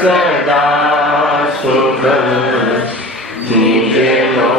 सदा सुख निज नो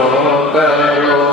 करो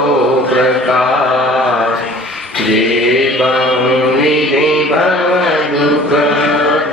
प्रकाश जे विधि भव दुख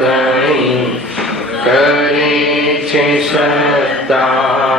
कहीं करे छे सत्तानाश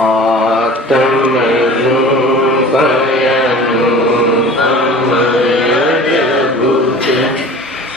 आत्म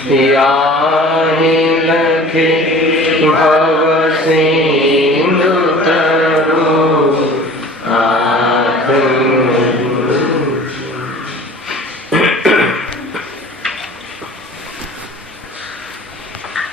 याहि लखे भव सिंधु तरु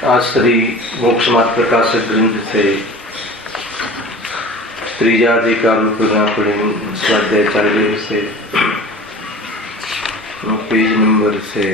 आज श्री मोक्ष मार्ग प्रकाशक ग्रंथ से त्रीजा अधिकार स्वाध्याय चल रहे से पेज नंबर से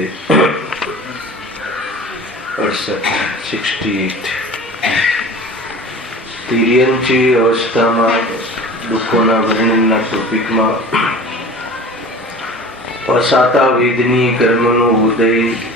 68 तिर्यंची अवस्थाમાં દુઃખોના વર્ણનના ટોપિકમાં અસાતા વેદની કર્મનો ઉદય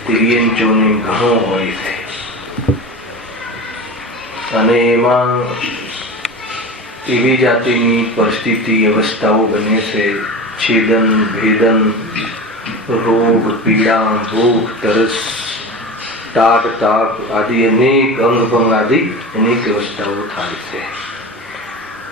તિર્યંચોને ઘણો હોય છે અને એમાં એવી જાતિની પરિસ્થિતિ અવસ્થાઓ બને છે છેદન ભેદન રોગ પીડા ભૂખ તરસ ताप ताप आदि अनेक अंग भंग आदि अनेक अवस्थाओं थाय छे।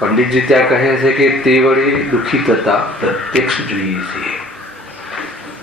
पंडित जी त्या कहे छे के ते वडे दुखी थता प्रत्यक्ष जोईए छे।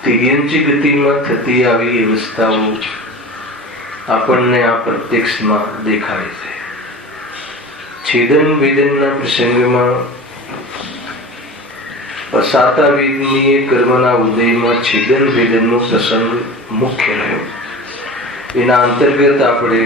तिर्यंची गतिमां थती आवी अवस्थाओं आपणने आ प्रत्यक्षमां देखाय छे। छेदन वेदनना प्रसंगमां असाता वेदनीय कर्मना उदयमां छेदन वेदननो प्रसंग मुख्य रह्यो। एना अंतर्गत આપણે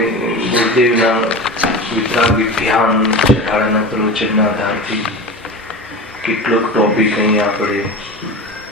ગુરુદેવના વિતરાગ ધ્યાન ચઢાળાના પ્રવચનના આધારથી કેટલોક ટોપિક અહીંયા આપણે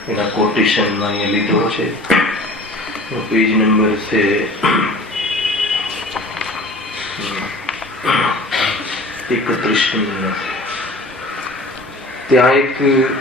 એના કોટેશનમાં અહીંયા લીધો છે। પેજ નંબર છે 31। ત્યાં એક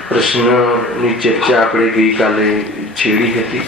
પ્રશ્નની ચર્ચા આપણે ગઈકાલે છેડી હતી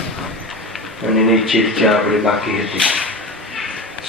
અને એની ચર્ચા આપણે બાકી હતી।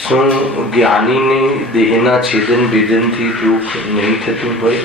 શું જ્ઞાનીને દેહના છેદન ભેદનથી દુઃખ નહીં થતું હોય?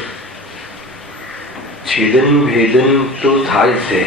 છેદન ભેદન તો થાય છે,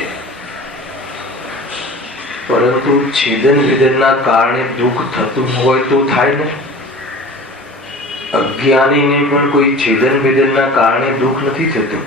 પરંતુ છેદન ભેદનના કારણે દુઃખ થતું હોય તો થાય ને। અજ્ઞાનીને પણ કોઈ છેદન ભેદનના કારણે દુઃખ નથી થતું।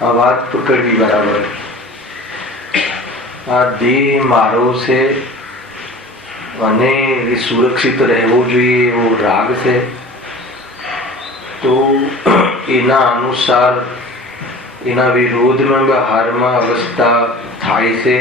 આ વાત પકડવી બરાબર। આ દેહ મારો છે અને એ સુરક્ષિત રહેવો જોઈએ એવો રાગ છે, તો એના અનુસાર એના વિરોધમાં બહારમાં અવસ્થા થાય છે,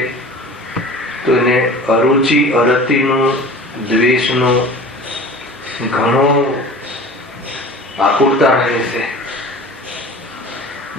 તો એને અરુચિ અરતિનું દ્વેષનું ઘણો આકુરતા રહે છે।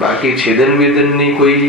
બાકી છેદન વેદનની કોઈ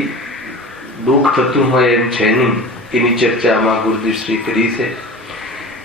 દુઃખ થતું હોય એમ છે નહીં। એની ચર્ચામાં ગુરુદેવશ્રી કરી છે।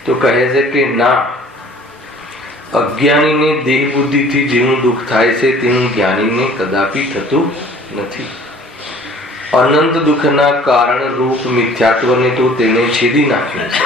તો કહે છે કે ના, અજ્ઞાનીને દેહ બુદ્ધિથી જેવું દુઃખ થાય છે તેવું જ્ઞાનીને કદાપી થતું નથી। અનંત દુઃખના કારણ રૂપ મિથ્યાત્વને તો તેણે છેદી નાખ્યું છે।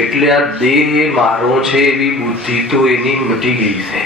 એટલે આ દેહ એ મારો છે એવી બુદ્ધિ તો એની મટી ગઈ છે।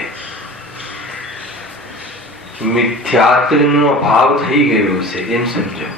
મિથ્યાત્વનો અભાવ થઈ ગયો છે એમ સમજો।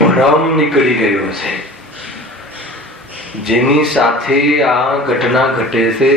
ભ્રમ નીકળી ગયો છે। જેની સાથે આ ઘટના ઘટે છે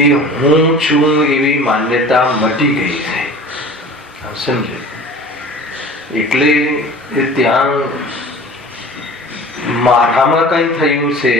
એ હું છું એવી માન્યતા મટી ગઈ છે, સમજો। એટલે ત્યાં મારામાં કઈ થયું છે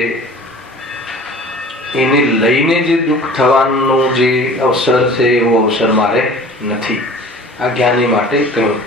એને લઈને જે દુઃખ થવાનો જે અવસર છે એવો અવસર મારે નથી। આ જ્ઞાની માટે કહ્યું।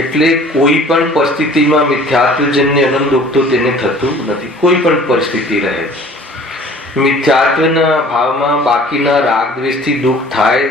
એટલે કોઈ પણ પરિસ્થિતિમાં મિથ્યાત્વજન્ય અનંત દુઃખ તો તેને થતું નથી। કોઈ પણ પરિસ્થિતિ રહે, મિથ્યાત્વના ભાવમાં બાકીના રાગ દ્વેષથી દુઃખ થાય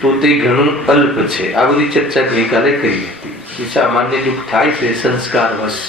તો તે ઘણું અલ્પ છે। આ બધી ચર્ચા ગઈકાલે કરી હતી। સામાન્ય દુઃખ થાય છે સંસ્કાર વશ,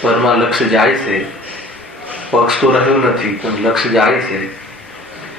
પરમાં લક્ષ્ય જાય છે, પક્ષ તો રહ્યો નથી પણ લક્ષ્ય જાય છે,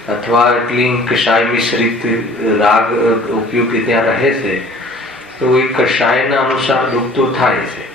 અથવા એટલી કષાય મિશ્રિત રાગ ઉપયોગી ત્યાં રહે છે, તો એ કષાયના અનુસાર દુઃખ તો થાય છે,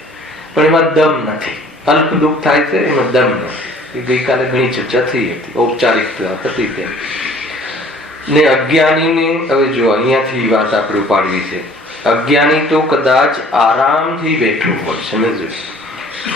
પણ એમાં દમ નથી. અલ્પ દુઃખ થાય છે, એમાં દમ નથી. એ ગઈકાલે ઘણી ચર્ચા થઈ હતી, ઔપચારિકતા હતી તેમ. ને અજ્ઞાનીને હવે જો અહીંયાથી વાત આપણે ઉપાડવી છે. અજ્ઞાની તો કદાચ આરામથી બેઠું હોય, સમજો,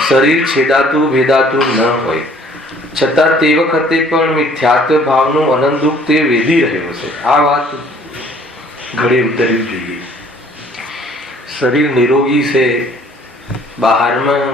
શરીર છેદાતું ભેદાતું ન હોય, છતાં તે વખતે પણ મિથ્યાત્વ ભાવનું અનંત દુઃખ તે વેધી રહ્યો છે. આ વાત ઘડે ઉતરવી જોઈએ. શરીર નિરોગી છે, બહારમાં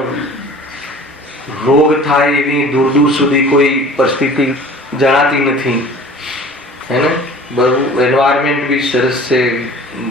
રોગ થાય એવી દૂર દૂર સુધી કોઈ પરિસ્થિતિ જણાતી નથી, હે ને? બહુ એન્વાયરમેન્ટ બી સરસ છે,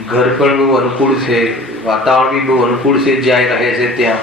ઘર પણ બહુ અનુકૂળ છે, વાતાવરણ બી બહુ અનુકૂળ છે, જ્યાં રહે છે ત્યાં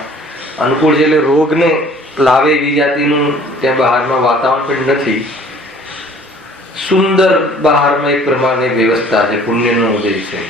અનુકૂળ છે, એટલે રોગને લાવે એવી જાતિનું ત્યાં બહારમાં વાતાવરણ પણ નથી. સુંદર બહારમાં એક પ્રમાણે વ્યવસ્થા છે, પુણ્યનો ઉદય છે,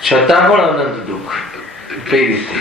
છતાં પણ અનંત દુઃખ. કઈ રીતે?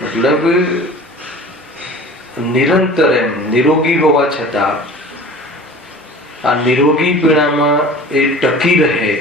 મતલબ નિરંતર એમ નિરોગી હોવા છતાં આ નિરોગીપણામાં એ ટકી રહે,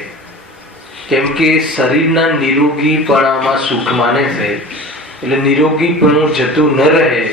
કેમ કે શરીરના નિરોગીપણામાં સુખ માને છે, એટલે નિરોગીપણું જતું ન રહે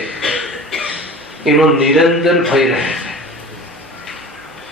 એનો નિરંતર ભય રહે છે.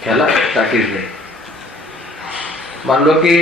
ખ્યાલ તાકી લે. માન લો કે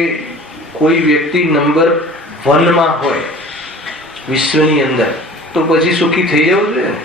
કોઈ વ્યક્તિ નંબર 1 માં હોય વિશ્વની અંદર, તો પછી સુખી થઈ જવું જોઈએ ને?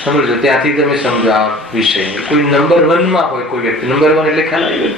સમજો, ત્યાંથી તમે સમજો આ વિષય. કોઈ નંબર 1 માં હોય કોઈ વ્યક્તિ, નંબર 1 એટલે ખ્યાલ આવ્યો,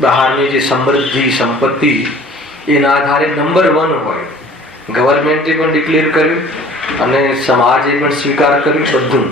બહારની જે સમૃદ્ધિ સંપત્તિ એના આધારે નંબર 1 હોય. ગવર્મેન્ટે પણ ડિક્લેર કર્યું અને સમાજે પણ સ્વીકાર કર્યું બધું.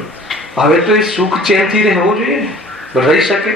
હવે તો એ સુખ ચેનથી રહેવું જોઈએ ને? રહી શકે?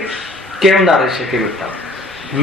કેમ ના રહી શકે? બેટા,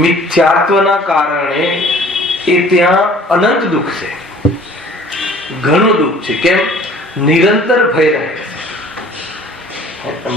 મિથ્યાત્વના કારણે એ ત્યાં અનંત દુઃખ છે, ઘણું દુઃખ છે. કેમ? નિરંતર ભય રહે છે.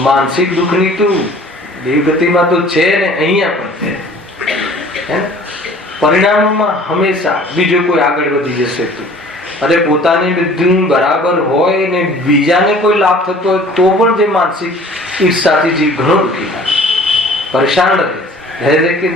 માનસિક દુઃખની તો દેવગતિમાં તો છે ને, અહીંયા પણ છે. પરિણામોમાં હંમેશા બીજો કોઈ આગળ વધી જશે તો, અને પોતાને બધું બરાબર હોય ને બીજાને કોઈ લાભ થતો હોય તો પણ જે માનસિક ઈર્ષાથી જીવ ઘણો દુઃખી થાય, પરેશાન રહે છે.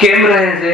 કેમ રહે છે?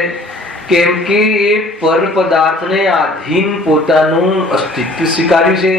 કેમ કે એ પર પદાર્થને આધીન પોતાનું અસ્તિત્વ સ્વીકાર્યું છે,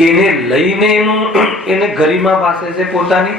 એને લઈને એને ગરિમા પાસે છે પોતાની,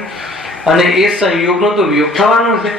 અને એ સંયોગનો તો વિયોગ થવાનો છે,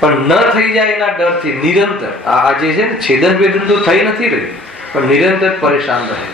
પણ ન થઈ જાય એના ડરથી નિરંતર આ જે છે ને છેદન વેદન તો થઈ નથી રહ્યું, પણ નિરંતર પરેશાન રહે છે.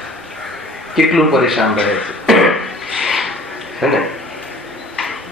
કેટલું પરેશાન રહે છે ને?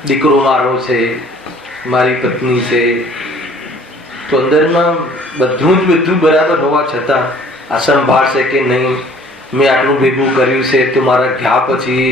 દીકરો મારો છે, મારી પત્ની છે, તો અંદરમાં બધું બરાબર હોવા છતાં આ સંભાળશે કે નહીં, મેં આટલું ભેગું કર્યું છે તો મારા ગયા પછી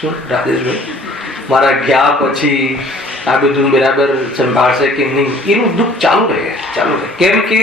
શું રાજેશભાઈ, મારા ગયા પછી આ બધું બરાબર સંભાળશે કે નહીં, એનું દુઃખ ચાલુ રહે. કેમ કે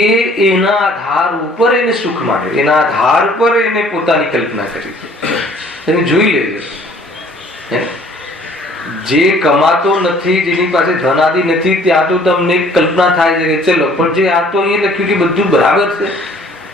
એ એના આધાર ઉપર એને સુખ માન્યું, એના આધાર ઉપર એને પોતાની કલ્પના કરી છે. તમે જોઈ લેજો, જે કમાતો નથી, જેની પાસે ધન આદિ નથી, ત્યાં તો તમને કલ્પના થાય છે કે ચલો, પણ જે આ તો અહીંયા લખ્યું કે બધું બરાબર છે,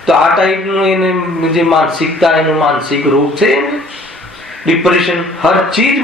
તો આ ટાઈપનું એને જે માનસિકતા, એનો માનસિક રોગ છે, ડિપ્રેશન, હર ચીજ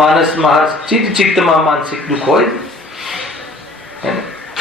માનસમાં, હર ચીજ ચિત્તમાં માનસિક દુઃખ હોય.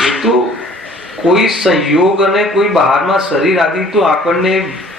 એ તો કોઈ સંયોગ અને કોઈ બહારમાં શરીર આદિ તો આપણને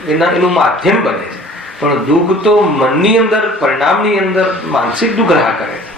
એનું માધ્યમ બને છે, પણ દુઃખ તો મનની અંદર, પરિણામની અંદર માનસિક દુઃખ રહ્યા કરે છે.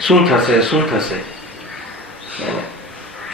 શું થશે?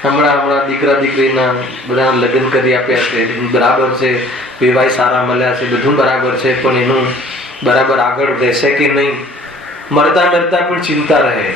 હમણાં દીકરા દીકરીના બધા લગ્ન કરી આપ્યા છે, બરાબર છે, વેવાય સારા મળ્યા છે, બધું બરાબર છે, પણ એનું બરાબર આગળ રહેશે કે નહીં, મરતા પણ ચિંતા રહે,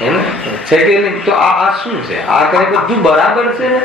હે ને? છે કે નહીં? તો આ શું છે? આ કઈ બધું બરાબર છે ને?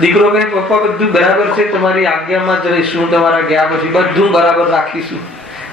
દીકરો કહે પપ્પા બધું બરાબર છે, તમારી આજ્ઞામાં જ રહીશું, તમારા ગયા પછી બધું બરાબર રાખીશું,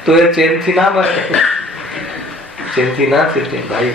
તો એ ચેનથી ના મળે, ચેનથી ના છે ભાઈ.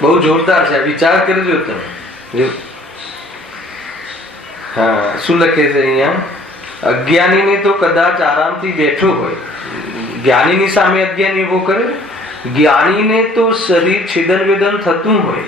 બહુ જોરદાર છે, વિચાર કરજો તમે. હા, શું લખે છે અહીંયા? અજ્ઞાનીને તો કદાચ આરામથી બેઠો હોય, જ્ઞાનીની સામે અજ્ઞાની ઉભો કરે. જ્ઞાનીને તો શરીર છેદન વેદન થતું હોય,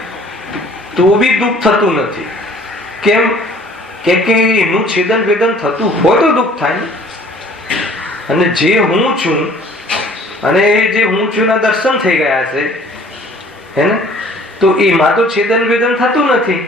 તો બી દુઃખ થતું નથી. કેમ? કેમ કે એનું છેદન વેદન થતું હોય તો દુઃખ થાય ને. અને જે હું છું અને એ જે હું છું ના દર્શન થઈ ગયા છે હે ને, તો એમાં તો છેદન વેદન થતું નથી,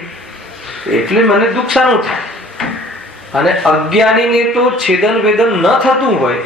એટલે મને દુઃખ સારું થાય. અને અજ્ઞાનીને તો છેદન વેદન ન થતું હોય,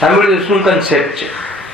સાંભળ્યું શું કન્સેપ્ટ છે,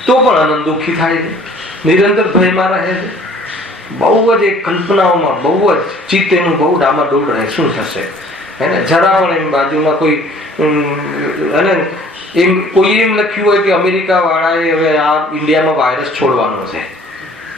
તો પણ આનંદ દુઃખી થાય છે, નિરંતર ભયમાં રહે છે. બહુ જ એ કલ્પનાઓમાં બહુ જ ચિત્ત એનું બહુ ડામાડોળ રહે. શું થશે હે ને, જરા પણ એમ બાજુમાં કોઈ અને એમ કોઈ એમ લખ્યું હોય કે અમેરિકા વાળાએ હવે આ ઇન્ડિયામાં વાયરસ છોડવાનો છે,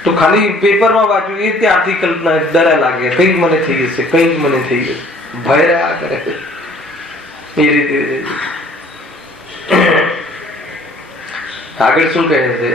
તો ખાલી પેપરમાં વાંચ્યું એ ત્યારથી કલ્પના ડરા લાગે, કંઈક મને થઈ જશે, કંઈક મને થઈ જશે, ભય રહ્યા કરે એ રીતે. આગળ શું કહે છે,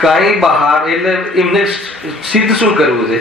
કઈ બહાર એટલે એમને સિદ્ધ શું કરવું છે,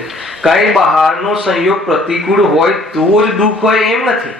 કઈ બહારનો સંયોગ પ્રતિકૂળ હોય તો જ દુઃખ હોય એમ નથી.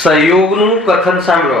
સંયોગનું કથન સાંભળો.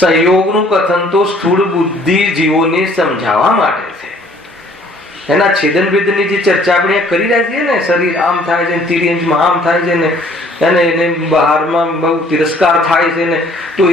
સંયોગનું કથન તો સ્થૂળ બુદ્ધિ જીવોને સમજાવવા માટે છે. એના છેદન ભેદની જે ચર્ચા આપણે કરી રહ્યા છીએ ને, શરીર આમ થાય છે, તિર્યંશમાં આમ થાય છે ને, અને એને બહારમાં બહુ તિરસ્કાર થાય છે ને, તો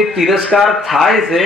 એ તિરસ્કાર થાય છે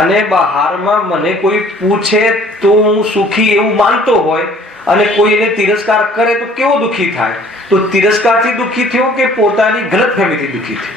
અને બહારમાં મને કોઈ પૂછે તો હું સુખી એવું માનતો હોય અને કોઈ એને તિરસ્કાર કરે તો કેવો દુઃખી થાય. તો તિરસ્કારથી દુઃખી થયો કે પોતાની ગલતફહેમીથી દુઃખી થયો,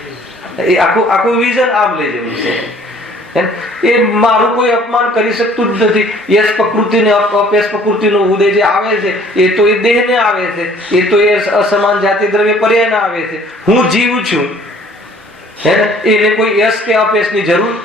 એ આખું વિઝન આમ લઈ જવું છે. એ મારું કોઈ અપમાન કરી શકતું જ નથી. યશ પ્રકૃતિ ને અપયશ પ્રકૃતિ નો ઉદય જે આવે છે એ તો એ દેહ ને આવે છે, એ તો એ અસમાન જાતિ દ્રવ્ય પર્યાય ને આવે છે. હું જીવ છું હે ને, એને કોઈ યશ કે અપયશ ની જરૂર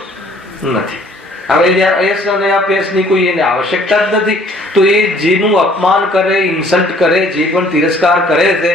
નથી. હવે યશ અને અપયશ ની કોઈ એને આવશ્યકતા જ નથી. તો એ જેનું અપમાન કરે, ઇન્સલ્ટ કરે, જે પણ તિરસ્કાર કરે છે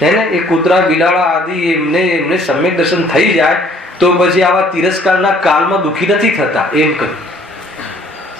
હે ને, એ કૂતરા બિલાડા આદિ એમને સમ્યક દર્શન થઈ જાય તો પછી આવા તિરસ્કારના કાળમાં દુઃખી નથી થતા. એમ કહ્યું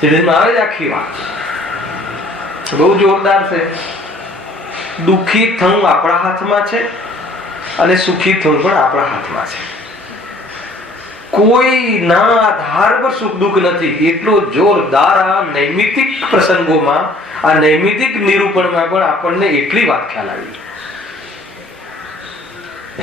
સિદ્ધમાં આવે છે. આખી વાત બહુ જોરદાર છે. દુઃખી થવું આપણા હાથમાં છે અને સુખી થવું પણ આપણા હાથમાં છે. કોઈ ના આધાર પર સુખ દુઃખ નથી. એટલો જોરદાર આ નૈમિતિક પ્રસંગોમાં, આ નૈમિતિક નિરૂપણમાં પણ આપણને એટલી વાત ખ્યાલ આવી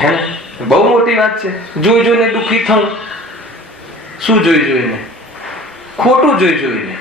હે ને. બહુ મોટી વાત છે. જોઈ જોઈને દુઃખી થવું. શું જોઈ જોઈને? ખોટું જોઈ જોઈને.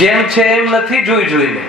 જેમ છે એમ નથી જોઈ જોઈને.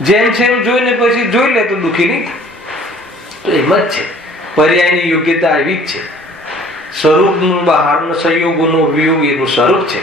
જેમ છે એમ જોઈને પછી જોઈ લે તો દુઃખી નહીં થાય. એમ જ છે. પર્યાયની યોગ્યતા એવી જ છે. સ્વરૂપનું બહારનો સંયોગોનો વિયોગ એનું સ્વરૂપ છે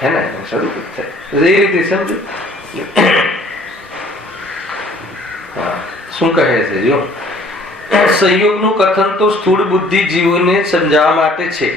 હે ને, સ્વરૂપ જ છે. એ રીતે સમજો. શું કહે છે જો, સંયોગનું કથન તો સ્થૂળ બુદ્ધિ જીવોને સમજાવવા માટે છે.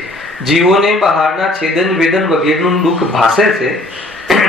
જીવોને બહારના છેદન વેદન વગેરેનું દુઃખ ભાસે છે,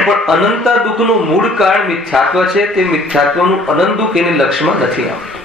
પણ અનંત દુઃખનું મૂળ કારણ મિથ્યાત્વ છે. તે મિથ્યાત્વનું અનંત દુઃખ એને લક્ષ્યમાં નથી આવતું.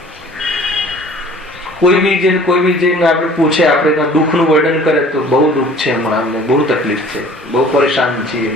કોઈ બી જઈને આપણે પૂછે, આપણે દુઃખનું વર્ણન કરે તો બહુ દુઃખ છે, હમણાં અમને બહુ તકલીફ છે, બહુ પરેશાન છીએ.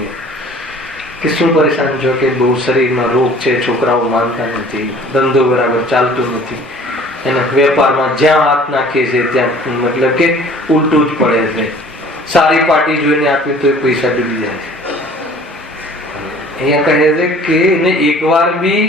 કે શું પરેશાન છો? કે બહુ શરીરમાં રોગ છે, છોકરાઓ માનતા નથી, ધંધો બરાબર ચાલતું નથી, એને વેપારમાં જ્યાં હાથ નાખીએ છે ત્યાં મતલબ કે ઉલટું જ પડે છે. સારી પાર્ટી જોઈને આપીએ તો પૈસા ડૂબી જાય છે. અહીંયા કહે છે કે એને એકવાર બી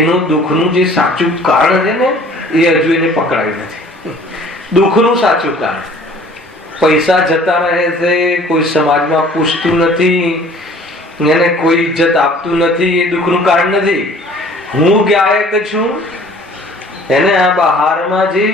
એનું દુઃખનું જે સાચું કારણ છે ને એ હજુ એને પકડાયું નથી. દુઃખનું સાચું કારણ પૈસા જતા રહે છે, કોઈ સમાજમાં પૂછતું નથી, એને કોઈ ઇજ્જત આપતું નથી, એ દુઃખનું કારણ નથી. હું ગાયક છું એને આ બહારમાં જે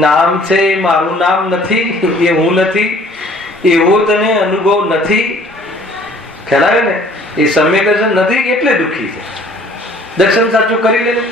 નામ છે એ મારું નામ નથી, એ હું નથી, એવો તને અનુભવ નથી. ખ્યાલ આવે ને? એ સમ્યક દર્શન નથી એટલે દુઃખી છે. દર્શન સાચું કરી લે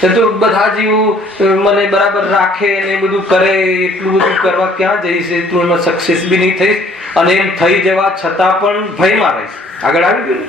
તો બધા જીવો મને બરાબર રાખે ને બધું કરે, એટલું બધું કરવા ક્યાં જઈશ? તું એમાં સક્સેસ બી નહીં થઈશ અને એમ થઈ જવા છતાં પણ ભયમાં રહીશ. આગળ આવી ગયું.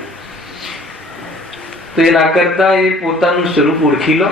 તો એના કરતા એ પોતાનું સ્વરૂપ ઓળખી લો.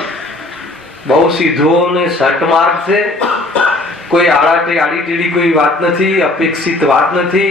બહુ સીધો ને સટ માર્ગ છે. કોઈ આડી ટેડી કોઈ વાત નથી, અપેક્ષિત વાત નથી.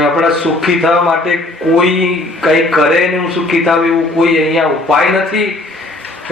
આપણા સુખી થવા માટે કોઈ કઈ કરે ને હું સુખી થાવ એવું કોઈ અહીંયા ઉપાય નથી.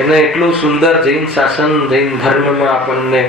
એને એટલું સુંદર જૈન શાસન, જૈન ધર્મમાં આપણને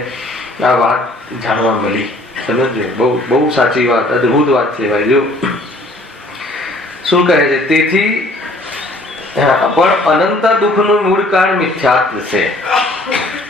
આ વાત જાણવા મળી. સમજો, બહુ બહુ સાચી વાત, અદભુત વાત છે ભાઈ. જો શું કહે છે, તેથી પણ અનંત દુઃખનું મૂળ કારણ મિથ્યાત્વ છે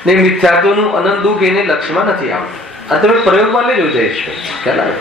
ને મિથ્યાત્વનું અનંત દુઃખ એને લક્ષમાં નથી આવતું. આ તમે પ્રયોગમાં લેજો જઈશું ખ્યાલ આવે.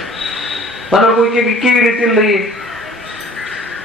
મને કોઈ કે કેવી રીતે લઈએ,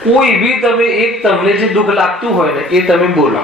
કોઈ બી તમે એક તમને જે દુઃખ લાગતું હોય ને એ તમે બોલો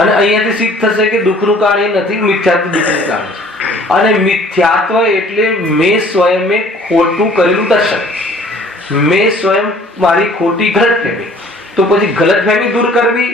અને અહીંયાથી સિદ્ધ થશે કે દુઃખનું કારણ એ નથી, મિથ્યાત્વ દુઃખનું કારણ છે. અને મિથ્યાત્વ એટલે મેં સ્વયં ખોટું કરેલું દર્શન, મેં સ્વયં મારી ખોટી ગલતફહેમી. તો પછી ગલતફહેમી દૂર કરવી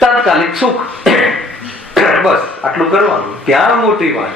તાત્કાલિક સુખ, બસ આટલું કરવાનું, ત્યાં મોટી વાત.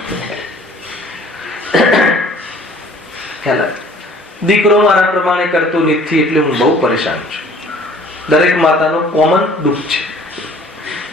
ખ્યાલ દીકરો મારા પ્રમાણે કરતો નથી એટલે હું બહુ પરેશાન છું. દરેક માતાનો કોમન દુઃખ છે,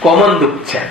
કોમન દુઃખ છે.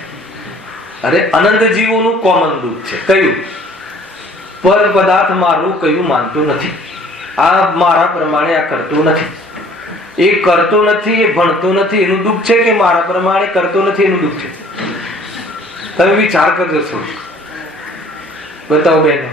અરે અનંત જીવોનું કોમન દુઃખ છે. કયું? પર પદાર્થ મારું કયું માનતું નથી, આ મારા પ્રમાણે આ કરતું નથી. એ કરતો નથી, એ ભણતો નથી એનું દુઃખ છે કે મારા પ્રમાણે કરતો નથી એનું દુઃખ છે? તમે વિચાર કરજો છો. બતાવો બેનો,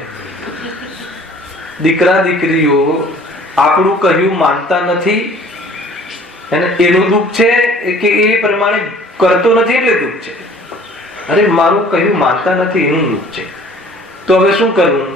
દીકરા દીકરીઓ આપણું કહ્યું માનતા નથી એનું દુઃખ છે કે એ પ્રમાણે કરતો નથી એટલે દુઃખ છે? અરે મારું કહ્યું માનતા નથી એનું દુઃખ છે. તો હવે શું કરવું?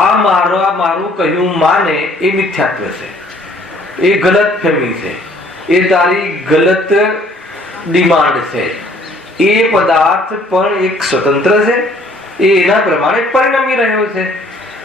આ મારું કહ્યું માને એ મિથ્યાત્વ છે, એ ગલત ફહેમી છે, એ તારી ગલત ડિમાન્ડ છે. એ પદાર્થ પણ એક સ્વતંત્ર છે, એ એના પ્રમાણે પરિણમી રહ્યો છે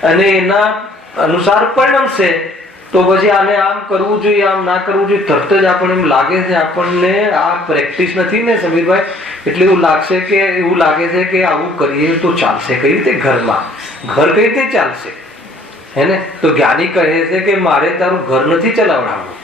અને એના અનુસાર પરિણમશે. તો પછી આને આમ કરવું જોઈએ, આમ ના કરવું જોઈએ, તરત જ આપણને એમ લાગે છે, આપણને આ પ્રેક્ટિસ નથી ને સમીરભાઈ, એટલે એવું લાગે છે કે આવું કરીએ તો ચાલશે. કઈ રીતે? ઘરમાં ઘર કઈ રીતે ચાલશે? હે ને? તો જ્ઞાની કહે છે કે મારે તારું ઘર નથી ચલાવડાવવું,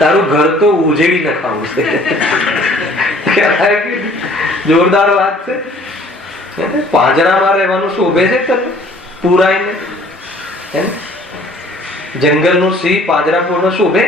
તારું ઘર તો ઉજેડી નખાવું છે. જોરદાર વાત છે. પાંજરામાં રહેવાનું શોભે છે તને પુરાઈને? જંગલનો સિંહ પાંજરાપોળમાં શોભે?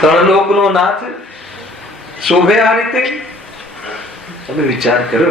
ત્રણલોકનો નાથ શોભે આ રીતે? તમે વિચાર કરો.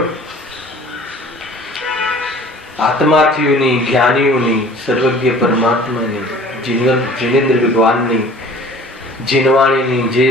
આત્માર્થીઓની, જ્ઞાનીઓની, સર્વજ્ઞ પરમાત્માની, જીનેન્દ્ર ભગવાનની, જીનવાણીની જે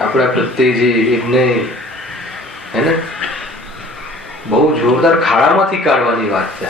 આપણા પ્રત્યે જે એમને હે ને બહુ જોરદાર ખાડામાંથી કાઢવાની વાત છે.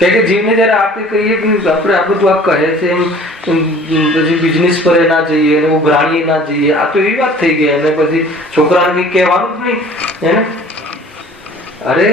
કે જીવને જયારે આપણે કહીએ કે આપણે આ બધું આ કહે છે એમ પછી બિઝનેસ પર ના જઈએ અને ઉઘરાણીએ ના જઈએ, આ તો એવી વાત થઈ ગઈ. અને પછી છોકરાને કઈ કહેવાનું જ નહીં, હે ને? અરે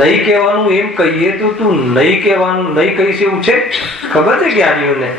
નહીં કહેવાનું એમ કહીએ તો તું નહીં કહેવાનું નહીં કહીશ એવું છે? ખબર છે જ્ઞાનીઓને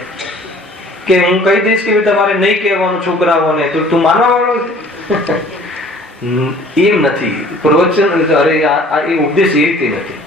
કે હું કહી દઈશ કે તમારે નહીં કહેવાનું છોકરાઓને તો તું માનવા વાળો છે? એમ નથી પ્રવચન. અરે આ એ ઉપદેશ એ રીતે નથી.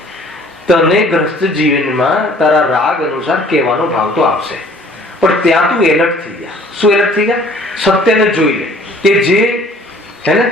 તને ગ્રસ્ત જીવનમાં તારા રાગ અનુસાર કહેવાનો ભાવ તો આવશે, પણ ત્યાં તું એલર્ટ થઈ જા. શું એલર્ટ થઈ જા? સત્યને જોઈ લે કે જે હે ને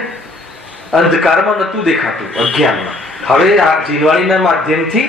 અંધકારમાં નતું દેખાતું, અજ્ઞાનમાં, હવે આ જીનવાણીના માધ્યમથી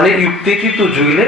અને યુક્તિથી તું જોઈ લે.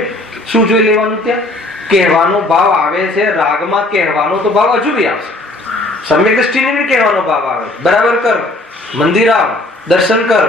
શું જોઈ લેવાનું? ત્યાં કહેવાનો ભાવ આવે છે. રાગમાં કહેવાનો તો ભાવ હજુ બી આવશે, સમ્યક દ્રષ્ટિને બી કહેવાનો ભાવ આવે. બરાબર કર, મંદિર આવ, દર્શન કર,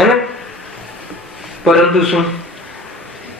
હે ને? પરંતુ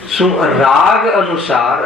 શું રાગ અનુસાર,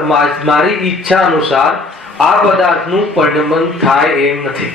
મારી ઈચ્છા અનુસાર આ પદાર્થનું પરિણમન થાય એમ નથી.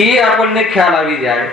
એ આપણને ખ્યાલ આવી જાય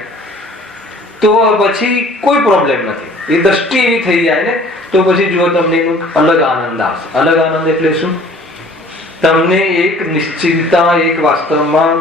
તો પછી કોઈ પ્રોબ્લેમ નથી. એ દ્રષ્ટિ એવી થઈ જાય ને તો પછી જુઓ તમને એનો અલગ આનંદ આવશે. અલગ આનંદ એટલે શું? તમને એક નિશ્ચિતતા, એક વાસ્તવમાં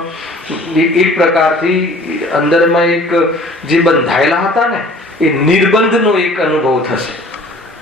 એક પ્રકારથી અંદરમાં એક જે બંધાયેલા હતા ને એ નિર્બંધનો એક અનુભવ થશે,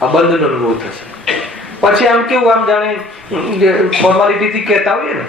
અબંધનો અનુભવ થશે. પછી આમ કેવું, આમ જાણે ફોર્માલિટીથી કહેતા હોઈએ ને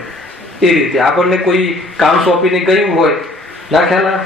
એ રીતે આપણને કોઈ કામ સોંપીને ગયું હોય, ના ખ્યાલ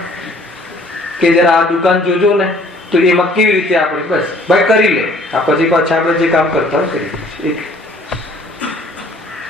કે જરા આ દુકાન જોજો ને, તો એમાં કેવી રીતે આપણે બસ ભાઈ કરી લે, આ પછી પાછા આપણે જે કામ કરતા હોય કરી.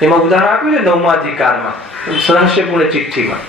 એમાં ઉદાહરણ આપ્યું ને 9મા અધિકારમાં રહસ્યપૂર્ણ ચિઠ્ઠીમાં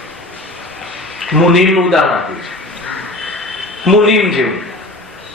મુનિમનું ઉદાહરણ આપ્યું છે. મુનિમ જેવું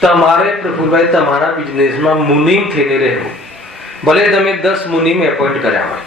તમારે પ્રફુલભાઈ તમારા બિઝનેસમાં મુનિમ થઈને રહેવું. ભલે તમે 10 મુનિમ એપોઇન્ટ કર્યા હોય,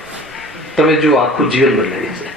તમે જો આખું જીવન બદલાઈ જશે.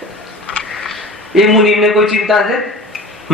એ મુનિમને કોઈ ચિંતા છે?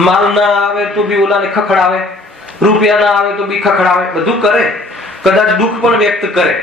માલ ના આવે તો બી ઓલાને ખખડાવે, રૂપિયા ના આવે તો બી ખખડાવે, બધું કરે, કદાચ દુઃખ પણ વ્યક્ત કરે,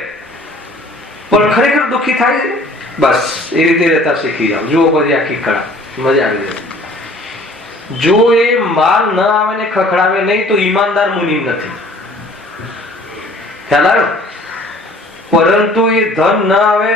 પણ ખરેખર દુઃખી થાય છે? બસ એ રીતે રહેતા શીખી જાવ. જુઓ પછી આખી કળા મજા આવી જાય. જો એ માલ ન આવે ને ખખડાવે નહીં તો ઈમાનદાર મુનિમ નથી. ખ્યાલ આવ્યો? પરંતુ એ ધન ન આવે,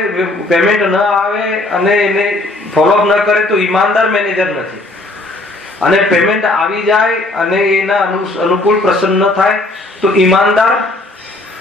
પેમેન્ટ ન આવે અને એને ફોલોઅપ ન કરે તો ઈમાનદાર મેનેજર નથી. અને પેમેન્ટ આવી જાય અને એના અનુકૂળ પ્રસન્ન થાય તો ઈમાનદાર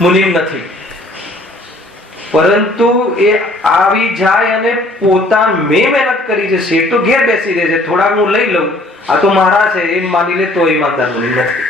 મુનિમ નથી. પરંતુ એ આવી જાય અને પોતા મેં મહેનત કરી છે, શેઠ તો ઘેર બેસી રહે છે, થોડાક હું લઈ લઉં, આ તો મારા છે એમ માની લે તો ઈમાનદાર મુનિમ નથી.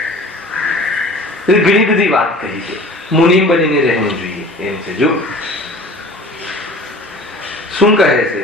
ઘણી બધી વાત કહી છે. મુનિમ બનીને રહેવું જોઈએ એમ છે. જો શું કહે છે?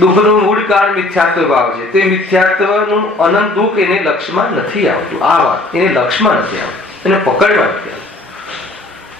દુઃખનું મૂળ કારણ મિથ્યાત્વ ભાવ છે. તે મિથ્યાત્વનું અનંત દુઃખ એને લક્ષમાં નથી આવતું. આ વાત એને લક્ષમાં નથી આવતું, એને પકડવા નથી આવતું.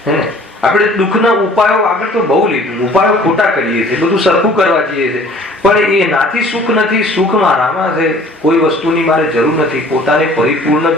હે ને? આપણે દુઃખના ઉપાયો આગળ તો બહુ લીધું, ઉપાયો ખોટા કરીએ છીએ, બધું સરખું કરવા જઈએ છીએ, પણ એનાથી સુખ નથી. સુખ મારામાં છે, કોઈ વસ્તુની મારે જરૂર નથી. પોતાને પરિપૂર્ણ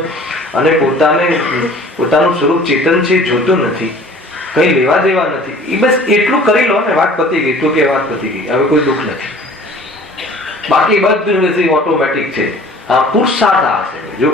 અને પોતાનું સ્વરૂપ ચેતન છે જોતો નથી, કઈ લેવા દેવા નથી. એ બસ એટલું કરી લો ને વાત પતી ગઈ. તો કે વાત પતી ગઈ, હવે કોઈ દુઃખ નથી. બાકી બધું ઓટોમેટિક છે. આ પુરુષાર્થ આ છે. જો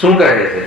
શું કહે છે?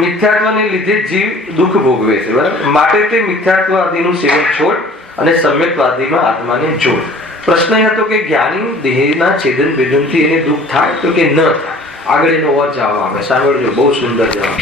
મિથ્યાત્વને લીધે જીવ દુઃખ ભોગવે છે, બરાબર? માટે તે મિથ્યાત્વવાદીનું સેવન છોડ અને સમ્યકવાદીમાં આત્માને જોડ. પ્રશ્ન એ હતો કે જ્ઞાની દેહના છેદન ભેદનથી એને દુઃખ થાય તો કે ન થાય. આગળ એનો ઓર જવાબ આવે, સાંભળજો, બહુ સુંદર જવાબ.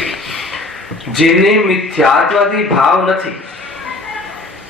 જેને મિથ્યાત્વવાદી ભાવ નથી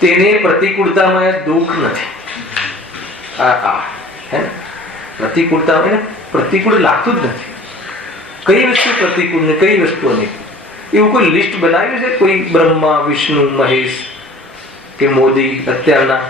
તેને પ્રતિકૂળતામાં દુઃખ નથી. પ્રતિકૂળતા પ્રતિકૂળ લાગતું જ નથી. કઈ વસ્તુ પ્રતિકૂળ ને કઈ વસ્તુ અનેક, એવું કોઈ લિસ્ટ બનાવ્યું છે? કોઈ બ્રહ્મા, વિષ્ણુ, મહેશ કે મોદી અત્યારના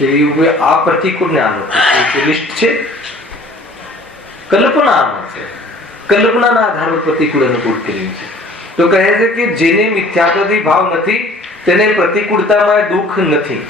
એવું કોઈ આ પ્રતિકૂળ ને આનું લિસ્ટ છે? કલ્પનામાં છે. કલ્પનાના આધારે પ્રતિકૂળ અનુકૂળ કર્યું છે. તો કહે છે કે જેને મિથ્યાત્વથી ભાવ નથી તેને પ્રતિકૂળતામાં દુઃખ નથી.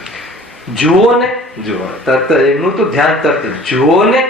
જુઓ ને, જુઓ તરત એમનું તો ધ્યાન તરત જુઓ ને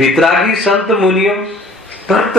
વિતરાગી સંત મુનિઓ, તરત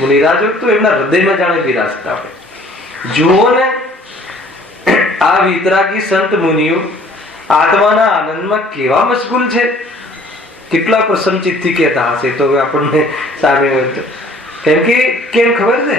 મુનિરાજો તો એમના હૃદયમાં જાણે બિરાજતા હોય. જુઓ ને આ વિતરાગી સંત મુનિઓ આત્માના આનંદમાં કેવા મશગુલ છે. કેટલા પ્રસન્નચિત્તથી કહેતા હશે તો આપણને સામે કેમ ખબર છે?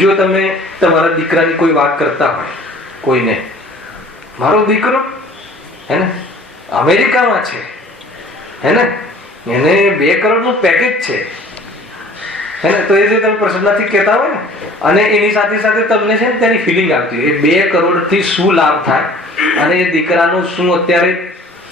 જો તમે તમારા દીકરાની કોઈ વાત કરતા હોય, કોઈને, મારો દીકરો હે ને અમેરિકામાં છે, હે ને એને 2 કરોડનું પેકેજ છે, હે ને, તો એ જે તમે પ્રસન્નતાથી કહેતા હોય ને અને એની સાથે સાથે તમને છે ને તેની ફિલિંગ આવતી હોય એ 2 કરોડથી શું લાભ થાય અને એ દીકરાનું શું અત્યારે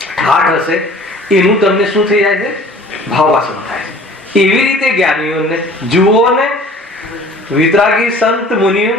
ઠાઠ હશે એનું તમને શું થઈ જાય છે? ભાવવાસન થાય છે. એવી રીતે જ્ઞાનીઓને જુઓ ને વિતરાગી સંત મુનિઓ,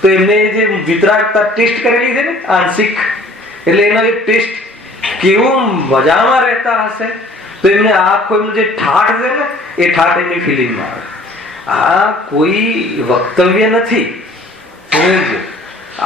તો એમને જે વિતરાગતા ટેસ્ટ કરેલી છે ને આંશિક, એટલે એનો એ ટેસ્ટ કેવું મજામાં રહેતા હશે તો એમને આખો એમનો જે ઠાઠ છે ને એ ઠાઠ એમની ફિલિંગમાં આવે. આ કોઈ વક્તવ્ય નથી, સમજજો.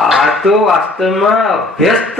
આ તો વાસ્તવમાં અભ્યસ્ત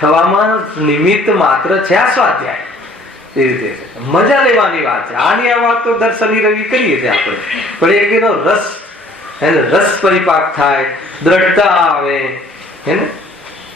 થવામાં નિમિત્ત માત્ર છે આ સ્વાધ્યાય. એ રીતે મજા લેવાની વાત છે. આની આ વાત તો દર શનિ રવિ કરીએ છીએ આપણે, પણ એક એનો રસ, એને રસ પરિપાક થાય, દ્રઢતા આવે, હે ને.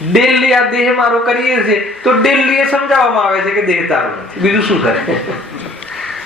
ડેલી આ દેહ મારો કરીએ છીએ તો ડેલી એ સમજાવવામાં આવે છે કે દેહ તારો નથી, બીજું શું કરે?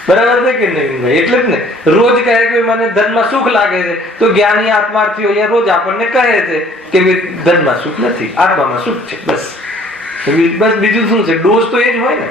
બરાબર છે કે નહીં? એટલે જ ને રોજ કહે કે મને ધનમાં સુખ લાગે છે તો જ્ઞાની આત્માર્થીઓ અહીંયા રોજ આપણને કહે છે કે ધનમાં સુખ નથી, આત્મામાં સુખ છે. બસ બીજું શું છે? ડોઝ તો એ જ હોય ને.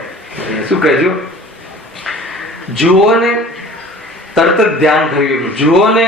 શું કહેજો? જુઓ ને, તરત જ ધ્યાન થયું. જુઓ ને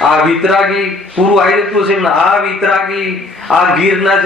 આ વિતરાગી પૂરું આવી જતું છે. આ વિતરાગી આ ગીરના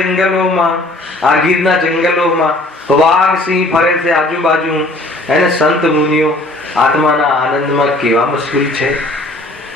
જંગલોમાં વાઘ સિંહ ફરે છે આજુબાજુ, એને સંત મુનિઓ આત્માના આનંદમાં કેવા મશગુલ છે.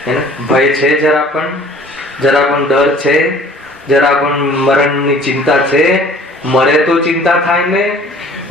એને ભય છે, જરા પણ ડર છે, જરા પણ મરણની ચિંતા છે. મરે તો ચિંતા થાય ને,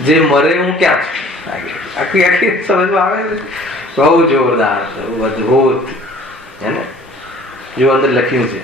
જે મરે હું ક્યાં છું? આખી સમજમાં આવે છે. બહુ જોરદાર, અદભુત. હે જો અંદર લખ્યું છે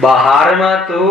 બહારમાં તો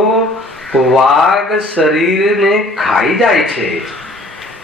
વાઘ શરીરને ખાઈ જાય છે,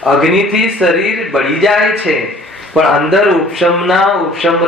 અગ્નિથી શરીર બળી જાય છે, પણ અંદર ઉપશમ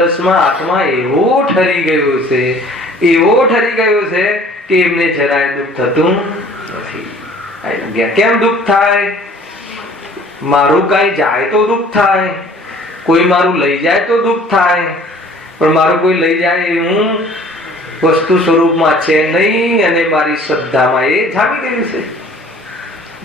રસમાં આત્મા એવો ઠરી ગયો છે કે એમને જરાય દુઃખ થતું નથી. કેમ દુઃખ થાય? મારું કઈ જાય તો દુઃખ થાય, કોઈ મારું લઈ જાય તો દુઃખ થાય, પણ મારું કોઈ લઈ જાય હું વસ્તુ સ્વરૂપમાં છે નહીં, અને મારી શ્રદ્ધામાં એ જામી ગયું છે.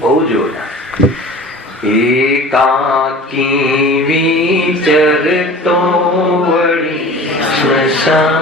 બહુ જોરદાર. એકાકી વિચરતો વળી સ્મશાનમાં,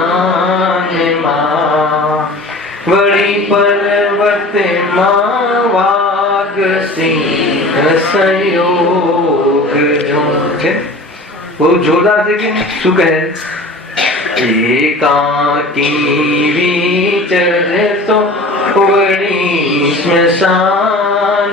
વળી પર્વતમાં વાગસિંહ સંયોગ જો છે. બહુ જોરદાર છે કે શું કહે? એકાકી વિચરતો વળી સ્મશાનમાં,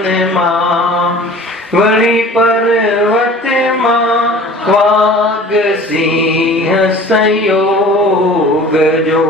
વળી પર્વતમાં વાગસિંહ સંયોગ જો,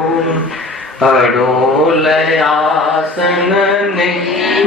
અડોલ આસન ને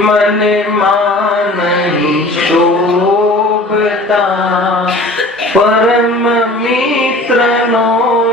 મનમાં નહીં શોભતા, પરમ મિત્ર નો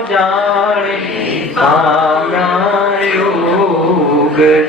જાણે પામ્યો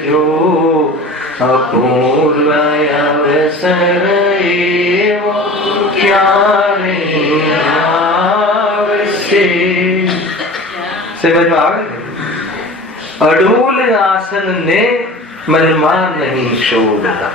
જો, અપૂર્વ અવસર એવો ક્યારે આવશે. સમજમાં આવે? અડોલ આસન ને મનમાં નહીં શોભતા.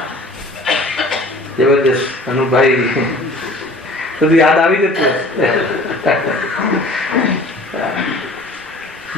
જબરદસ્ત. અનુભાઈ બધું યાદ આવી જતું.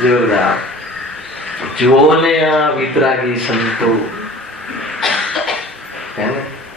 જોરદાર. જો ને આ વિતરાગી સંતો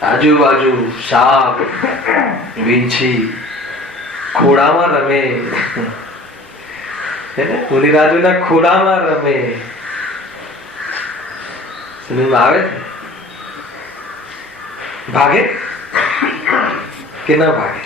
આજુબાજુ સાપ વીંછી ખોડામાં રમે, મુનિરાજુના ખોડામાં રમે. સમજમાં આવે? ભાગે કે ના ભાગે?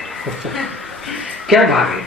ક્યાં ભાગે?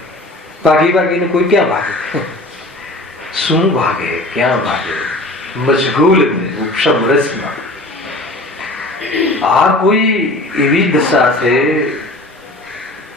ભાગી ભાગીને કોઈ ક્યાં ભાગે? શું ભાગે? ક્યાં ભાગે? મશગુલ ઉપશમ રસમાં. આ કોઈ એવી દશા છે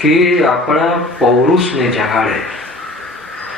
કે આપણા પૌરુષને જગાડે,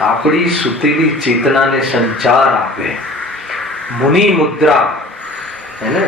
આપણી સુતેલી ચેતનાને સંચાર આપે. મુનિ મુદ્રા હે ને,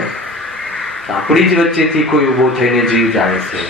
આપણી જ વચ્ચેથી કોઈ ઉભો થઈને જીવ જાય છે.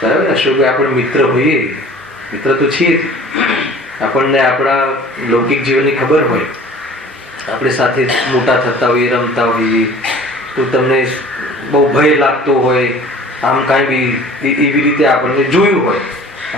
બરાબર. અશોકભાઈ આપણે મિત્ર હોઈએ, મિત્ર તો છીએ, આપણને આપણા લૌકિક જીવનની ખબર હોય, આપણે સાથે મોટા થતા હોઈએ, રમતા હોઈએ, તો તમને બહુ ભય લાગતો હોય, આમ કાંઈ બી એવી રીતે આપણને જોયું હોય,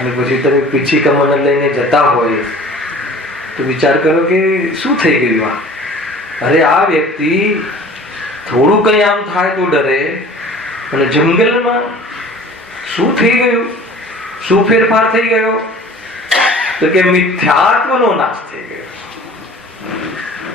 અને પછી તમે પીછી કમરને લઈને જતા હોય તો વિચાર કરો કે શું થઈ ગયું આ? અરે આ વ્યક્તિ થોડું કઈ આમ થાય તો ડરે, અને જંગલમાં શું થઈ ગયું? શું ફેરફાર થઈ ગયો? તો કે મિથ્યાત્વનો નાશ થઈ ગયો,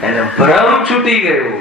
એને ભ્રમ છૂટી ગયો.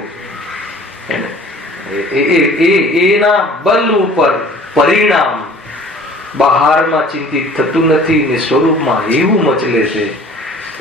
એના બલ ઉપર પરિણામ બહારમાં ચિંતિત થતું નથી, ને સ્વરૂપમાં એવું મચલે છે,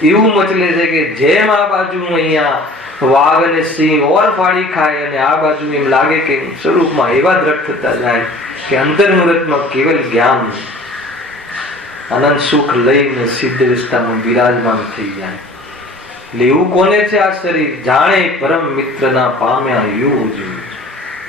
એવું મચલે છે કે જેમ આ બાજુ અહીંયા વાઘ અને સિંહ ઓર ફાડી ખાય, અને આ બાજુ એમ લાગે કે સ્વરૂપમાં એવા દ્રઢ થતા જાય કે અંતર્મુહૂર્તમાં કેવલ જ્ઞાન આનંદ સુખ લઈને સિદ્ધ અવસ્થામાં બિરાજમાન થઈ જાય. લેવું કોને છે આ શરીર? જાણે પરમ મિત્ર ના પામ્યા એવું જોયું.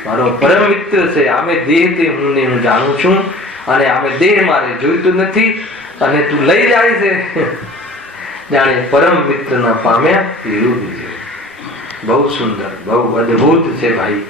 મારો પરમ મિત્ર છે, આમે દેહ તે હું ને હું જાણું છું, અને આમે દેહ મારે જોઈતું નથી, અને તું લઈ જાય છે જાણે પરમ મિત્ર ના પામ્યા એવું જોયું. બહુ સુંદર, બહુ અદભુત છે ભાઈ.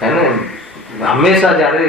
હે ને, હંમેશા જયારે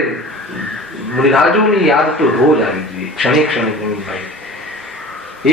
મુનિરાજોની યાદ તો રોજ આવી જોઈએ, ક્ષણે ક્ષણે. ભાઈ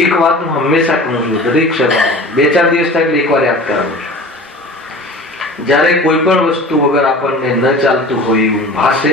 એક વાત હું હંમેશા કહું છું દરેક સભામાં, 2-4 દિવસ થાય એક વાર યાદ કરાવું છું. જયારે કોઈ પણ વસ્તુ વગર આપણને ન ચાલતું હોય એવું ભાષે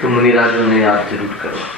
તો મુનિરાજોને યાદ જરૂર કરવા.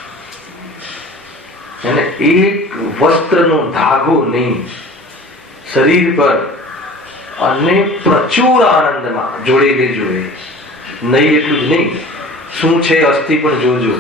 અને એક વસ્ત્રનો ધાગો નહીં શરીર પર, અને પ્રચુર આનંદમાં જોડેલી જોઈએ. નહીં એટલું જ નહીં, શું છે અસ્થિ પણ જોજો.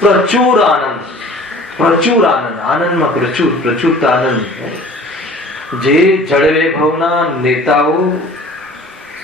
પ્રચુર આનંદ, પ્રચુર આનંદ, આનંદમાં પ્રચુર, પ્રચુરતા આનંદ. જે જળવૈભવના નેતાઓ,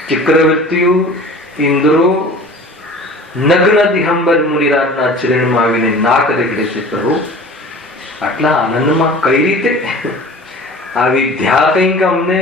ચક્રવર્તીઓ, ઇન્દ્રો નગ્ન દિગંબર મુનિરાજના ચરણમાં આવીને નાક રેગડે છે, પ્રભુ આટલા આનંદમાં કઈ રીતે? આ વિદ્યા કંઈક અમને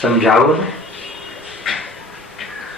સમજાવો ને.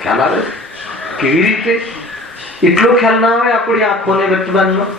ખ્યાલ આવે? કેવી રીતે? એટલો ખ્યાલ ના આવે આપણી આંખોને વર્તમાનમાં.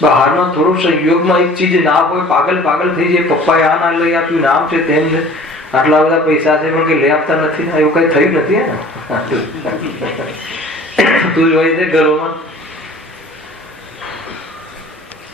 બહારનો થોડો સંયોગમાં એક ચીજ ના હોય, પાગલ પાગલ થઈ જાય. પપ્પાએ આ ના લઈ આપ્યું, નામ છે તેમ છે, આટલા બધા પૈસા છે પણ કઈ લઈ આપતા નથી ને, એવું કઈ થયું નથી. તું જોઈ છે ઘરોમાં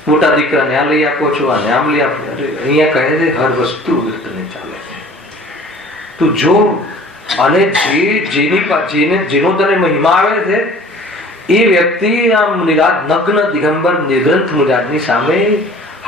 મોટા દીકરાને આ લઈ આપો છો, આને આમ લઈ આપો. અહીંયા કહે છે હર વસ્તુ તને ચાલે છે, તું જો. અને જેનો તને મહિમા આવે છે એ વ્યક્તિ આમ નગ્ન દિગંબર નિર્ગ્રંથ મુરાદની સામે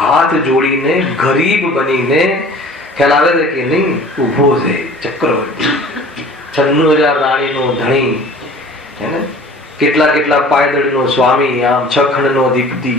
હાથ જોડીને ગરીબ બનીને ખ્યાલ આવે છે કે નહીં ઉભો છે. ચક્રવર્તી 96,000 રાણીનો ધણી, હે ને, કેટલા કેટલા પાયદળનો સ્વામી, આમ 6 ખંડનો અધિપતિ,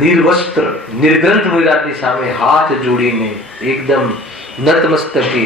નિર્વસ્ત્ર નિર્ગ્રંથ મુરાદની સામે હાથ જોડીને એકદમ નતમસ્તકે,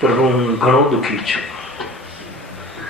પ્રભુ હું ઘણો દુઃખી છું,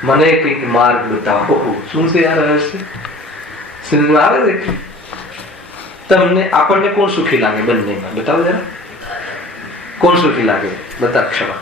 મને કઈક માર્ગ બતાવો. શું છે યાર રહસ્ય? સમજમાં આવે છે? તમને આપણને કોણ સુખી લાગે? બંનેમાં બતાવો જરા. કોણ સુખી લાગે? બતા. ક્ષમા.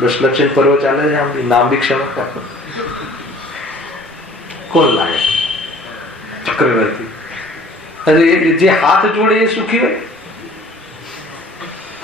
દશલક્ષણ પર્વ ચાલે છે, આમ નામ બી ક્ષમા. કોણ લાગે? ચક્રવર્તી. જે હાથ જોડે એ સુખી હોય,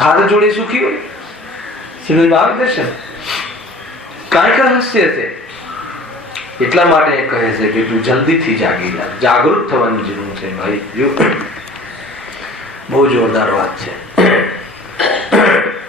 હાથ જોડે સુખી હોય. સમજમાં આવે દર્શન? કાંઈક રહસ્ય છે. એટલા માટે કહે છે કે તું જલ્દીથી જાગી જા, જાગૃત થવાની જરૂર છે ભાઈ. જો બહુ જોરદાર વાત છે.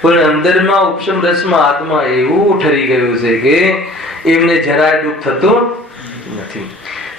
પણ અંદરમાં ઉપશમ રસમાં આત્મા એવું ઠરી ગયું છે કે એમને જરાય દુઃખ થતું નથી.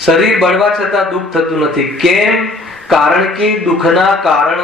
શરીર બળવા છતાં દુઃખ થતું નથી. કેમ? કારણ કે દુઃખના કારણ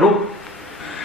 રૂપ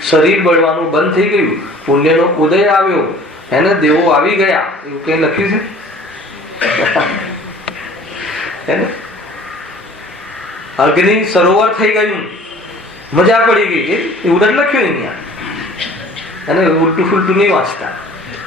શરીર બળવાનું બંધ થઈ ગયું. પુણ્યનો ઉદય આવ્યો, એને દેવો આવી ગયા, એવું કઈ લખ્યું છે? અગ્નિ સરોવર થઈ ગયું, મજા પડી ગઈ, એવું જ લખ્યું અહીંયા. અને ઉલટું ફૂલટું નહીં વાંચતા,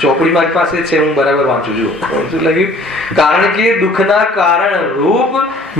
ચોપડી મારી પાસે છે, હું બરાબર વાંચું છું. શું લખ્યું? કારણ કે દુઃખના કારણ રૂપ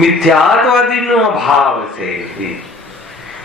મિથ્યાત્વાદીનો ભાવ છે.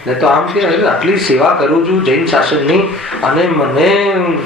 ને તો આમ કે આટલી સેવા કરું છું જૈન શાસનની, અને મને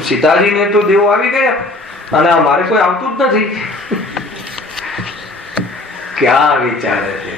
સીતાજીને તો દેવો આવી ગયા અને અમારે કોઈ આવતું જ નથી. ક્યાં વિચારે છે?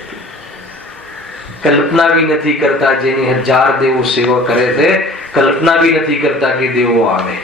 કલ્પના બી નથી કરતા. જેની 1000 દેવો સેવા કરે છે, કલ્પના બી નથી કરતા કે દેવો આવે,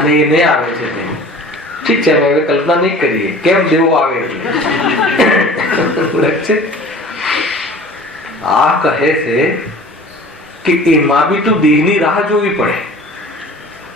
અને એને આવે છે. ઠીક છે, હવે કલ્પના નહીં કરીએ કેમ દેવો આવે એટલે. આ કહે છે કે એમાં બી તો દેહની રાહ જોવી પડે.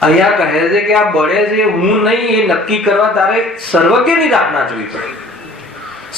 અહીંયા કહે છે કે આ બળે છે હું નહીં, એ નક્કી કરવા તારે સર્વજ્ઞની રાહ ના જોવી પડે,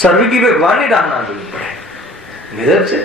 સર્વજ્ઞ ભગવાનની રાહ ના જોવી પડે. ગજબ છે.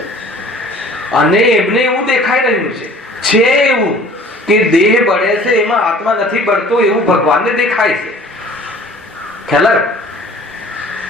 અને એમને એવું દેખાઈ રહ્યું છે એવું કે દેહ બળે છે, એમાં આત્મા નથી બળતો, એવું ભગવાનને દેખાય છે. ખ્યાલ?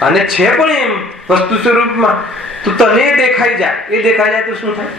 અને છે પણ એમ વસ્તુ સ્વરૂપમાં. તો તને દેખાઈ જાય, એ દેખાઈ જાય તો શું થાય?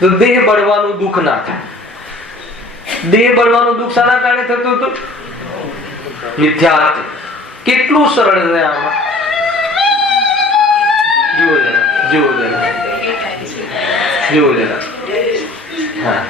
તો દેહ બળવાનું દુઃખ ના થાય. દેહ બળવાનું દુઃખ શાના કારણે થતું હતું? મિથ્યાર્થ. કેટલું સરળ છે આમાં. જુઓ જરા, જુઓ જરા, જુઓ જરા. હા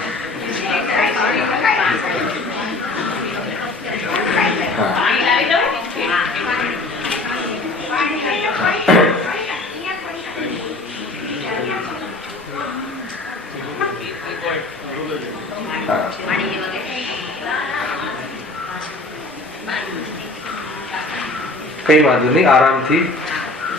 કઈ વાંધો નહીં, આરામથી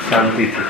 શાંતિથી.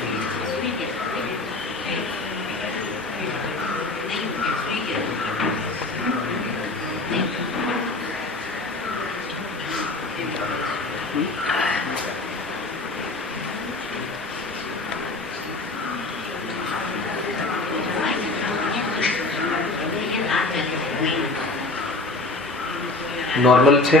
નોર્મલ છે?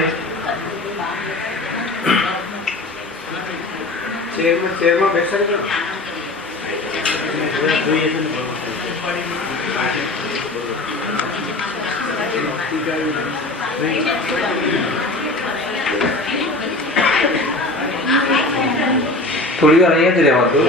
થોડી વાર અહીંયા જ રહેવા દો,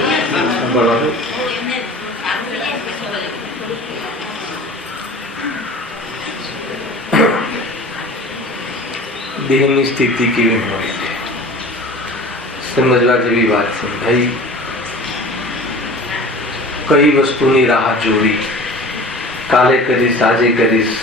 સાંભળવા દો. દેહની સ્થિતિ કેવી હોય છે સમજવા જેવી વાત છે ભાઈ. કઈ વસ્તુની રાહ જોવી? કાલે કરીશ, આજે કરીશ.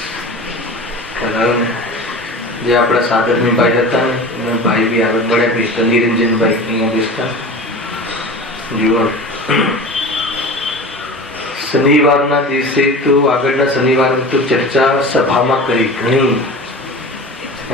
જે આપણા સાધરમીભાઈ હતા ને, એના ભાઈ બી આગળ મળ્યા બેસતા, નિરંજનભાઈ અહીંયા બેસતા. જુઓ, શનિવારના દિવસે તો આગળના શનિવારની તો ચર્ચા સભામાં કરી ઘણી,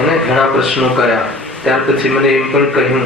એને ઘણા પ્રશ્નો કર્યા. ત્યાર પછી મને એમ પણ કહ્યું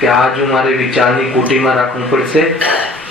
કે આ જો મારે વિચારની કોટીમાં રાખવું પડશે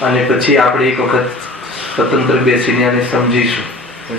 અને પછી આપણે એક વખત સ્વતંત્ર બેસીને આને સમજીશું.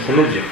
સમજો,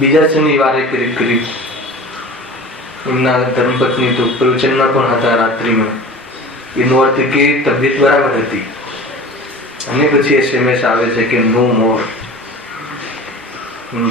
બીજા શનિવારે કરીબ કરીબ એમના ધર્મપત્ની તો પ્રવચનમાં પણ હતા રાત્રિમાં. એનો અર્થ કે તબિયત બરાબર હતી. અને પછી SMS આવે છે કે નો મોર.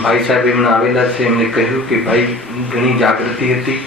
ભાઈ સાહેબ એમના આવેલા છે, એમને કહ્યું કે ભાઈ ઘણી જાગૃતિ હતી.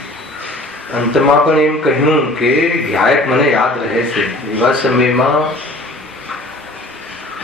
અંતમાં પણ એમ કહ્યું કે ગાયક મને યાદ રહે છે. એવા સમયમાં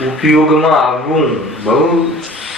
ઉપયોગમાં આવવું બહુ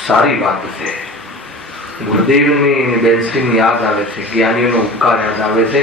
સારી વાત છે. ગુરુદેવની બેન્સિંગ યાદ આવે છે, જ્ઞાનીઓનો ઉપકાર યાદ આવે છે.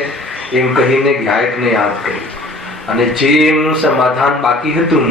એમ કહીને ગાયકને યાદ કર્યું. અને જે એમનું સમાધાન બાકી હતું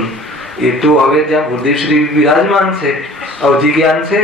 એ તો હવે ત્યાં ગુરુદેવ શ્રી વિરાજમાન છે, અવધિ જ્ઞાન છે,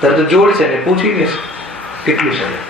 તરત જોડ છે ને પૂછી લેશે. કેટલું સરસ,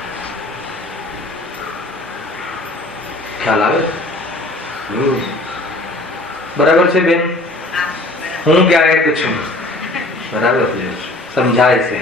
ખ્યાલ આવે? બરાબર છે બેન? હું ગાયક છું, બરાબર છે, સમજાય છે.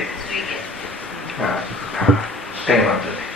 હા, કઈ વાંધો નહીં,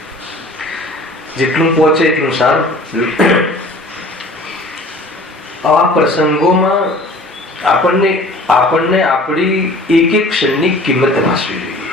જેટલું પહોંચે એટલું સારું. આ પ્રસંગોમાં આપણને આપણી એક એક ક્ષણની કિંમત વાંચવી જોઈએ,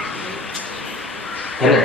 હે ને?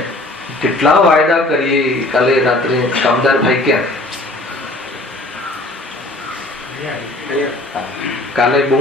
કેટલા વાયદા કરીએ. કાલે રાત્રે કામદારભાઈ ક્યાં? કાલે બહુ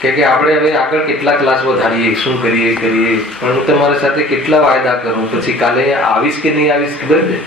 કે આપણે હવે આગળ કેટલા ક્લાસ વધારીએ, શું કરીએ. પણ હું તમારી સાથે કેટલા વાયદા કરું, પછી કાલે આવીશ કે નહીં આવીશ ખબર છે?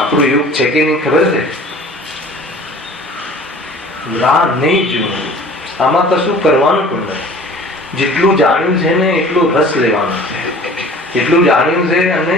આપણું યુગ છે કે નહીં ખબર છે? રાહ નહીં જોવું. આમાં કશું કરવાનું પણ નથી. જેટલું જાણ્યું છે ને એટલું રસ લેવાનો છે. જેટલું જાણ્યું છે અને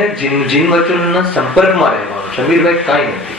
જીન વચનના સંપર્કમાં રહેવાનું. સમીરભાઈ કાંઈ નથી.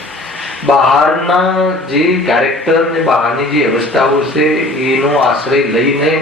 બહારના જે કેરેક્ટર ને બહારની જે અવસ્થાઓ છે એનો આશ્રય લઈને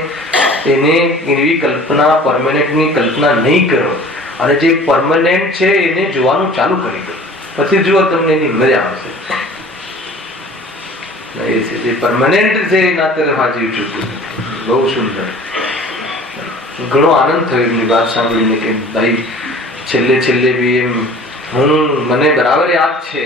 એને એવી કલ્પના, પરમેનન્ટની કલ્પના નહીં કરો. અને જે પરમેનન્ટ છે એને જોવાનું ચાલુ કરી દો. પછી જુઓ તમને એની મજા આવશે. જે પરમાનન્ટ છે એના તરફ હાજરી ચૂકવું. બહુ સુંદર, ઘણો આનંદ થયો એમની વાત સાંભળીને કે ભાઈ છેલ્લે બી એમ મને બરાબર યાદ છે,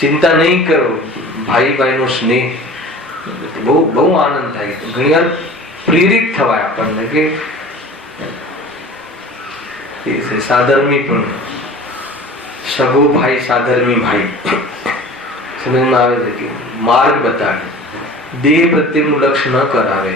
ચિંતા નહીં કરો. ભાઈ નો સ્નેહ બહુ આનંદ થાય. ઘણી વાર પ્રેરિત થવાય આપણને કે સાધર્મી પણ સગો ભાઈ, સાધર્મી ભાઈ. સમજમાં આવે છે કે માર્ગ બતાડે, દેહ પ્રત્યેનું લક્ષ્ય ન કરાવે,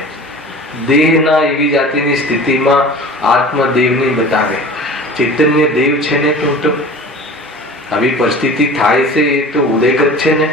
દેહના એવી જાતિની સ્થિતિમાં આત્મદેવને બતાવે. ચૈતન્ય દેવ છે ને તો આવી પરિસ્થિતિ થાય છે એ તો ઉદયગત છે ને,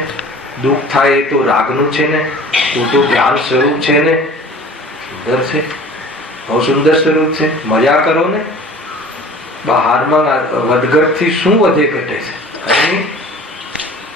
દુઃખ થાય એ તો રાગનું છે ને, તું તો જ્ઞાન સ્વરૂપ છે ને. સુંદર છે, બહુ સુંદર સ્વરૂપ છે. મજા કરો ને. બહારમાં વધઘટથી શું વધે ઘટે છે?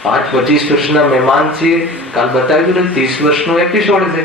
5-25 વર્ષના મહેમાન છીએ. કાલ બતાવ્યું ને 30 વર્ષનો એપિસોડ છે.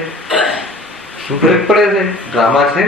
શું ફરક પડે છે? ડ્રામા છે.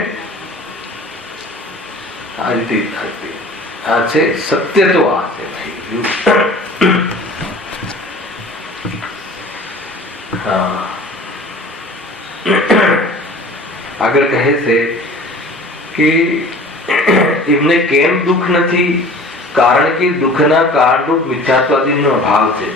આ રીતે આ છે સત્ય. તો આ છે હા. આગળ કહે છે કે એમને કેમ દુઃખ નથી? કારણ કે દુઃખના કારણરૂપ મિથ્યાત્વાદીનો અભાવ છે.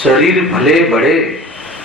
શરીર ભલે બળે,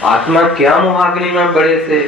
આત્મા ક્યાં મોહાગ્નિમાં બળે છે?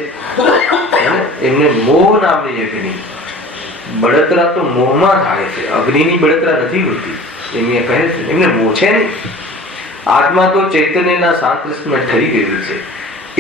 એમને મોહ નામની અગ્નિ. બળતરા તો મોહમાં થાય છે, અગ્નિની બળતરા નથી હોતી. એમ કહે છે, એમને મોહ છે નહીં. આત્મા તો ચૈતન્યના શાંત રસમાં ઠરી ગયું છે,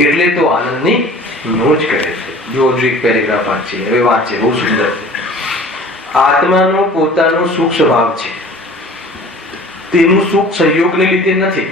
એટલે તો આનંદની મોજ કરે છે. જો એક પેરેગ્રાફ વાંચીએ, હવે વાંચે, બહુ સુંદર છે. આત્માનો પોતાનો સુખ સ્વભાવ છે. તેનું સુખ સંયોગને લીધે નથી,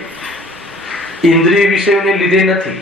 ઇન્દ્રિય વિષયોને લીધે નથી.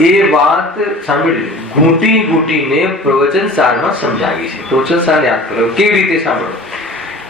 એ વાત સાંભળી, ઘૂંટીને પ્રવચન સારમાં સમજાવી છે. પ્રવચન સાર યાદ કરો, કેવી રીતે સાંભળો.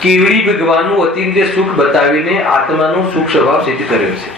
કેવડી ભગવાનનું અતિન્દ્રિય સુખ બતાવીને આત્માનો સુખ સ્વભાવ સિદ્ધ કર્યો છે.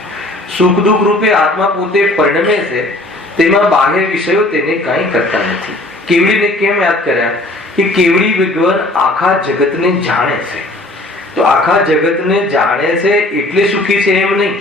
સુખ દુઃખ રૂપે આત્મા પોતે પરિણમે છે, તેમાં બાહ્ય વિષયો તેને કંઈ કરતા નથી. કેવડીને કેમ યાદ કર્યા? કે કેવડી ભગવાન આખા જગતને જાણે છે. તો આખા જગતને જાણે છે એટલે સુખી છે એમ નહીં.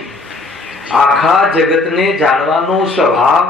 આખા જગતને જાણવાનો સ્વભાવ,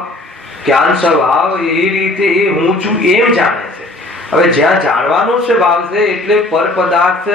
જ્ઞાન સ્વભાવ એ રીતે એ હું છું એમ જાણે છે. હવે જ્યાં જાણવાનો સ્વભાવ છે એટલે પર પદાર્થ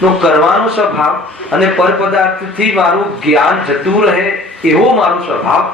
નો કરવાનો સ્વભાવ અને પર પદાર્થ થી મારું જ્ઞાન જતું રહે એવો મારો સ્વભાવ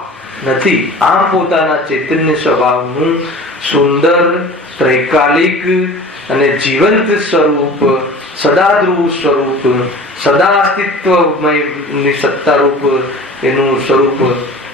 નથી. આમ પોતાના ચૈતન્ય સ્વભાવનું સુંદર ત્રૈકાલિક અને જીવંત સ્વરૂપ, સદાદ્રુવ સ્વરૂપ, સદા અસ્તિત્વમય સત્તારૂપ એનું સ્વરૂપ,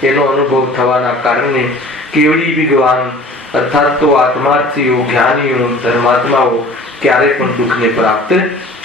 એનો અનુભવ થવાના કારણે કેવડી ભગવાન અર્થાત તો આત્માર્થીઓ, જ્ઞાનીઓ, ધર્માત્માઓ ક્યારે પણ દુઃખને પ્રાપ્ત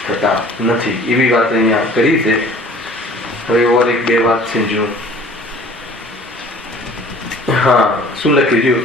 થતા નથી. એવી વાત અહીંયા કરી છે. હવે ઓર એક બે વાત સમજો. હા, શું લખ્યું?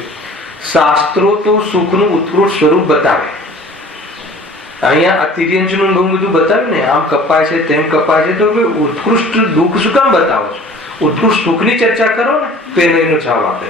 શાસ્ત્રો તો સુખનું ઉત્કૃષ્ટ સ્વરૂપ બતાવે. અહીંયા અતિર્યંજનું બહુ બધું બતાવ્યું ને, આમ કપાય છે તેમ કપાય છે, તો ઉત્કૃષ્ટ દુઃખ શું કામ બતાવો છો? ઉત્કૃષ્ટ સુખની ચર્ચા કરો ને, તો એનો જવાબ આપે.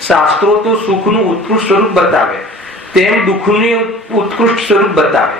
શાસ્ત્રો તો સુખનું ઉત્કૃષ્ટ સ્વરૂપ બતાવે, તેમ દુઃખનું ઉત્કૃષ્ટ સ્વરૂપ બતાવે,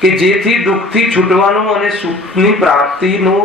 કે જેથી દુઃખથી છૂટવાનો અને સુખની પ્રાપ્તિનો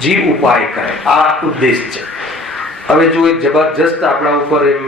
જીવ ઉપાય કરે. આ ઉદ્દેશ છે. હવે જો એક જબરજસ્ત આપણા ઉપર એમ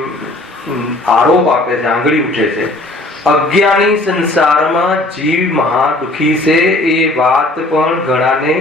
આરોપ આપે છે, આંગળી ઉઠે છે, અજ્ઞાની સંસારમાં જીવ મહા દુઃખી છે, એ વાત પણ ઘણાને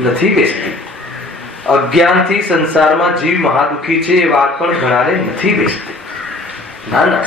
નથી બેસતી. અજ્ઞાનથી સંસારમાં જીવ મહાદુખી છે એ વાત પણ ઘણાને નથી બેસતી. ના ના,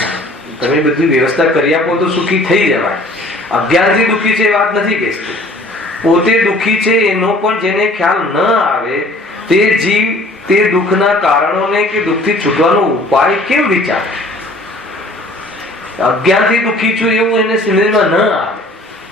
તમે બધી વ્યવસ્થા કરી આપો તો સુખી થઈ જવાય. અજ્ઞાનથી દુઃખી છે એ વાત નથી બેસતી. પોતે દુઃખી છે એનો પણ જેને ખ્યાલ ન આવે તે જીવ તે દુઃખના કારણોને કે દુઃખથી છૂટવાનો ઉપાય કેમ વિચારે? અજ્ઞાનથી દુઃખી છું એવું એને સમજમાં ન આવે,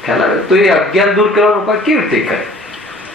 ખ્યાલ આવે તો એ અજ્ઞાન દૂર કરવાનો ઉપાય કેવી રીતે કરે?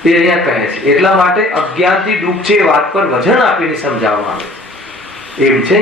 એ અહીંયા કહે છે. એટલા માટે અજ્ઞાનથી દુઃખ છે એ વાત પર વજન આપીને સમજાવવામાં આવે એમ છે.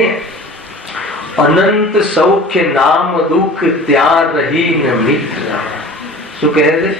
અનંત સૌખ્ય નામ દુઃખ ત્યાં રહીને મિત્ર. શું કહે છે?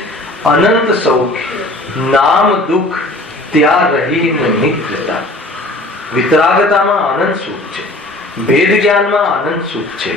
અનંત સૌખ્ય નામ દુઃખ ત્યાં રહીને મિત્રતા. વિતરાગતામાં અનંત સુખ છે, ભેદ જ્ઞાનમાં અનંત સુખ છે,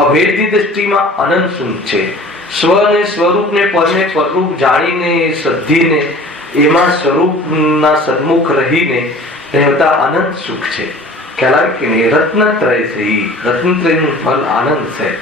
અભેદની દ્રષ્ટિમાં અનંત સુખ છે, સ્વ ને સ્વરૂપને પરને પરરૂપ જાણીને સદ્ધીને એમાં સ્વરૂપના સન્મુખ રહીને રહેતા અનંત સુખ છે. ખ્યાલ આવે કે નહીં? રત્નત્રય છે, રત્નત્રયનું ફલ આનંદ છે.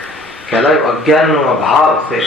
ખ્યાલ આવે? અજ્ઞાનનો અભાવ છે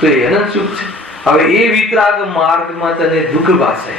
તો એ અનંત સુખ છે. હવે એ વિતરાગ માર્ગમાં તને દુઃખ ભાષે,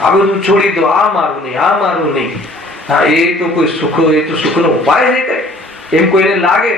આ બધું છોડી દો, આ મારું નહીં, આ મારું નહીં. હા, એ તો કોઈ સુખ, એ તો સુખનો ઉપાય નહીં કઈ એમ કોઈને લાગે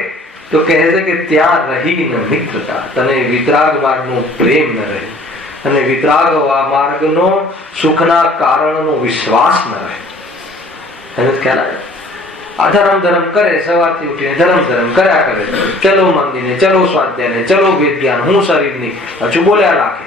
તો કહે છે કે ત્યાં રહીને મિત્રતા. તને વિતરાગ માર્ગનો પ્રેમ ન રહે અને વિતરાગ માર્ગનો સુખના કારણનો વિશ્વાસ ન રહે. એને ખ્યાલ આવે? આ ધર્મ કરે, સવારથી ઉઠીને ધર્મ કર્યા કરે, ચલો મંદિરને, ચલો સ્વાધ્યાયને, ચલો વિજ્ઞાન, હું શરીરની હજુ બોલ્યા રાખે.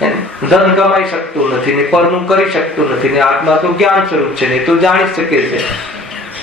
ધન કમાઈ શકતું નથી ને પરનું કરી શકતું નથી ને આત્મા તો જ્ઞાન સ્વરૂપ છે ને તો જાણી શકે છે.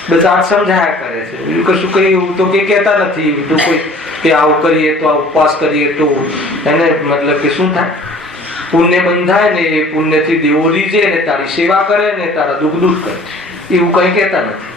બધા સમજાયા કરે છે, કશું કઈ એવું તો કઈ કહેતા નથી. તો કોઈ કે આવું કરીએ તો આ ઉપવાસ કરીએ તો એને મતલબ કે શું થાય? પુણ્ય બંધાય ને એ પુણ્યથી દેવો રીજે ને તારી સેવા કરે ને તારા દુઃખ દૂર કરે, એવું કઈ કહેતા નથી.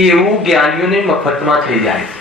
એવું જ્ઞાનીઓને મફતમાં થઈ જાય છે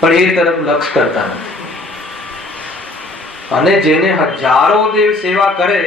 પણ એ તરફ લક્ષ કરતા નથી. અને જેને હજારો દેવ સેવા કરે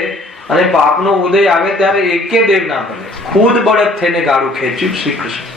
અને પાપનો ઉદય આવે ત્યારે એકે દેવ ના બને, ખુદ બળદ થઈને ગાડું ખેંચ્યું શ્રી કૃષ્ણ.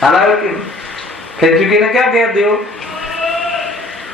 હાલ કે ખેંચ્યું કે ક્યાં ગયા દેવ?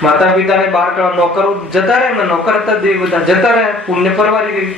માતા પિતાને બહાર કાઢવા નોકરો જતા રહે ને, નોકર હતા દેવ બધા જતા રહે, પુણ્ય પરવારી ગઈ.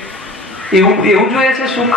એવું જોઈએ છે સુખ?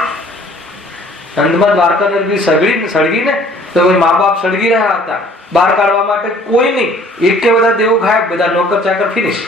અંતમાં દ્વારકા નગરી સળગીને તો મા બાપ સળગી રહ્યા હતા, બહાર કાઢવા માટે કોઈ નહીં, એક કે બધા દેવો ગાયબ, બધા નોકર ચાકર ફિનિશ,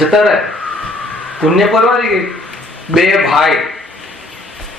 જતા રહ્યા. પુણ્ય પરવારી ગઈ. બે ભાઈ,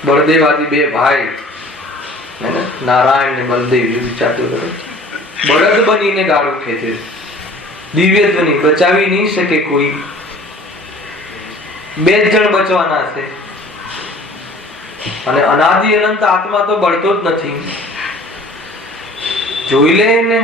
બળદેવ આદિ બે ભાઈ, નારાયણ ને બલદેવ વિચારતો હતો, બળદ બનીને ગાળું ખેંચે, દિવ્ય ધ્વનિ, બચાવી નહીં શકે કોઈ, બે જ જણ બચવાના છે, અને અનાદિ અનંત આત્મા તો બળતો જ નથી. જોઈ લે ને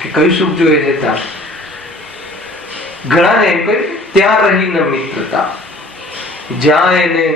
કે કયું સુખ જોઈએ છે. ત્યાં ઘણા ને એમ કહ્યું ત્યાં રહીને મિત્રતા, જ્યાં એને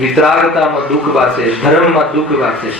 વિતરાગતામાં દુઃખ વાસે, ધર્મમાં દુઃખ વાસે,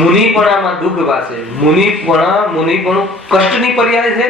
મુનિપણામાં દુઃખ વાસે. મુનિપણું કષ્ટની પર્યાય છે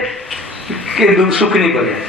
કે સુખની પર્યાય?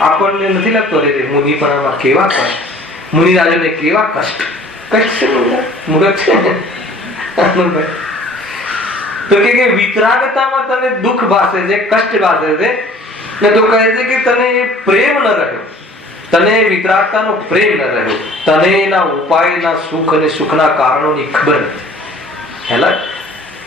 આપણને નથી લાગતો રે મુનિપણામાં કેવા કષ્ટ, મુનિરાજોને કેવા કષ્ટ. કષ્ટ મૂર્ખ છે તો કે વિતરાગતામાં તને દુઃખ ભાસે છે, કષ્ટ ભાસે છે, ને તો કહે છે કે તને પ્રેમ ન રહ્યો, તને વિતરાગતાનો પ્રેમ ન રહ્યો, તને એના ઉપાયના સુખ અને સુખના કારણોની ખબર નથી. હેલા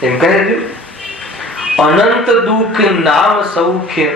એમ કહે છે અનંત દુઃખ નામ સૌખ્ય,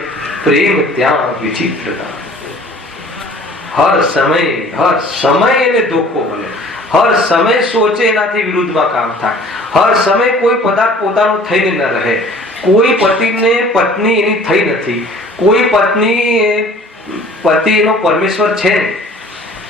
પ્રેમ ત્યાં વિચિત્રતા. હર સમય એને ધોકો મળે, હર સમય સોચે એનાથી વિરુદ્ધમાં કામ થાય, હર સમય કોઈ પદાર્થ પોતાનો થઈને ન રહે. કોઈ પતિને પત્ની એની થઈ નથી, કોઈ પતિ એનો પરમેશ્વર છે ને.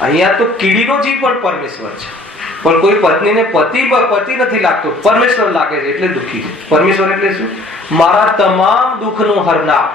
અહીંયા તો કીડીનો જીવ પણ પરમેશ્વર છે, પણ કોઈ પત્નીને પતિ નથી લાગતો, પરમેશ્વર લાગે છે એટલે દુઃખી છે. પરમેશ્વર એટલે શું? મારા તમામ દુઃખનું હરનાર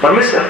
પરમેશ્વર.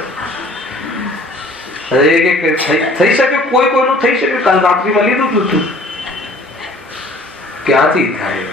થઈ શકે કોઈ કોઈનું થઈ શકે. કાલ રાત્રિમાં લીધું હતું, ક્યાંથી થાય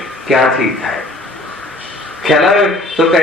ખ્યાલ આવે તો કહે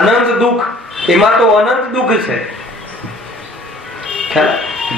અનંત દુઃખ, એમાં તો અનંત દુઃખ છે.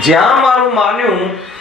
જ્યાં મારું માન્યું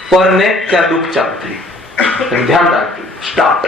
પરને ત્યાં દુઃખ ચાલુ થયું. ધ્યાન રાખજો. સ્ટાર્ટ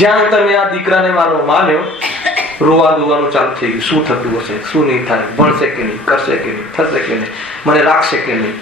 જ્યાં તમે આ દીકરાને મારો માન્યો, રોવા દોવાનું ચાલુ થઈ ગયું. શું થતું હશે, શું નહીં થાય, ભણશે કે નહીં, કરશે કે નહીં, થશે કે નહીં, મને રાખશે કે નહીં,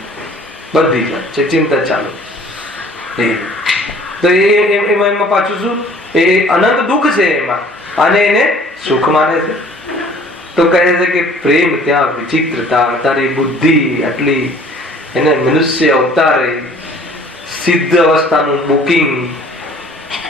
બધી છે ચિંતા ચાલુ. તો એમાં પાછું શું, એ અનંત દુઃખ છે એમાં, અને એને સુખ માને છે. તો કહે છે કે પ્રેમ ત્યાં વિચિત્રતા. તારી બુદ્ધિ આટલી, એને મનુષ્ય અવતારે સિદ્ધ અવસ્થાનું બુકિંગ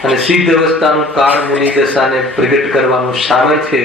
અને સિદ્ધ અવસ્થાનું કાળ મુનિ દશાને પ્રગટ કરવાનું સામર્થ્ય,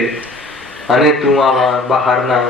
અને તું આમાં બહારના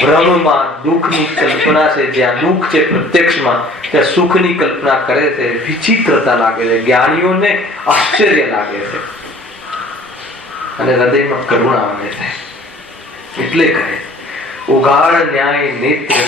ભ્રમમાં દુઃખની કલ્પના છે, જ્યાં દુઃખ છે પ્રત્યક્ષમાં ત્યાં સુખની કલ્પના કરે છે. વિચિત્રતા લાગે છે, જ્ઞાનીઓને આશ્ચર્ય લાગે છે, અને હૃદયમાં કરુણા આવે છે. એટલે કહે ઉગાડ ન્યાય નેત્ર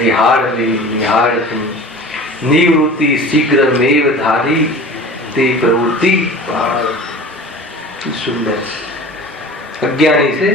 નિહાળ નિવૃત્તિ શીઘ્ર મેવ ધારી તે પ્રવૃત્તિ. સુંદર અજ્ઞાની છે.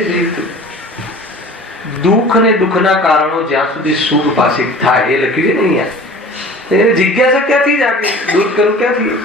દુઃખ અને દુઃખના કારણો જ્યાં સુધી સુખ ભાષિત થાય એ લખ્યું છે ને અહીંયા, એને જિજ્ઞાસા ક્યાંથી જાગે, દૂર કરું ક્યાંથી?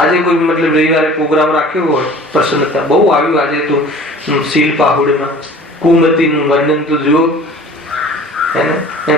આજે કોઈ મતલબ રવિવારે પ્રોગ્રામ રાખ્યો હોય, પ્રસન્નતા બહુ આવ્યું. આજે તો શિલ્પાહુડમાં કુમતીનું વર્ણન તો જુઓ,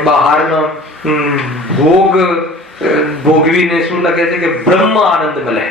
બહારનો ભોગ ભોગવીને શું લખે છે કે બ્રહ્મ આનંદ મળે.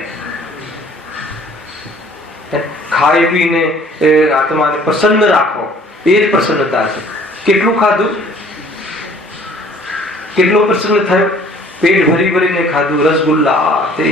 ખાઈ પીને આત્માને પ્રસન્ન રાખો, એ જ પ્રસન્નતા છે. કેટલું ખાધું, કેટલો પ્રસન્ન થયો, પેટ ભરી ભરીને ખાધું, રસગુલ્લા તે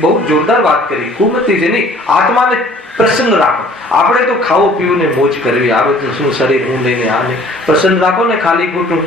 બહુ જોરદાર વાત કરી. કુમતી છે નહીં, આત્માને પ્રસન્ન રાખો. આપણે તો ખાવું પીવું ને મોજ કરવી આવે તો શું, શરીર હું લઈને આને પ્રસન્ન રાખો ને, ખાલી ખોટું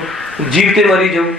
જીવતે મરી જવું.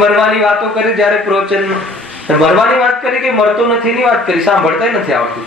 મરવાની વાતો કરી, જયારે પ્રવચનમાં મરવાની વાત કરી કે મરતો નથી ની વાત કરી, સાંભળતા નથી આવતું.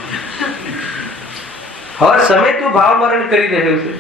હર સમય તું ભાવ મરણ કરી રહ્યો છે,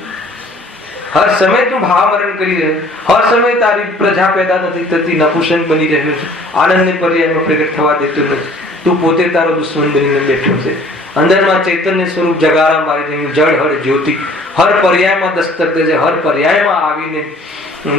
હર સમય તું ભાવ મરણ કરી રહ્યો, હર સમય તારી પ્રજા પેદા નથી થતી, નપુસંગ બની રહ્યો છે, આનંદને પર્યાયમાં પ્રગટ થવા દેતો નથી. તું પોતે તારો દુશ્મન બનીને બેઠો છે. અંદરમાં ચૈતન્ય સ્વરૂપ જગારા મારી રહ્યું, જળ હળ જ્યોતિ હર પર્યાયમાં દસ્તક દે છે, હર પર્યાયમાં આવીને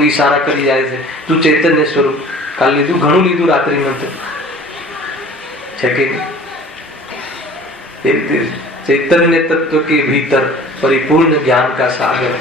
ઈશારા કરી જાય છે. તું ચૈતન્ય સ્વરૂપ. કાલ લીધું, ઘણું લીધું રાત્રિ મંત્ર છે કે એ રીતે ચૈતન્ય તત્વ કે ભીતર परिपूर्ण ज्ञान का सागर।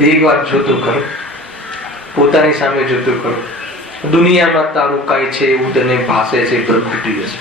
एक बार જોતું કરો, પોતાની સામે જોતું કરો, દુનિયામાં તારું કાંઈ છે એવું તને ભાસે છે, પ્રગટી જશે,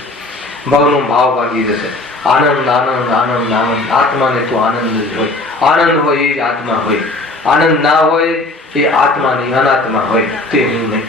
ભાવનો ભાવ ભાગી જશે, આનંદ આનંદ આનંદ આનંદ, આત્માને તો આનંદ જ હોય, આનંદ હોય એ જ આત્મા હોય, આનંદ ના હોય એ આત્માની અનાત્મા હોય, તે નહીં.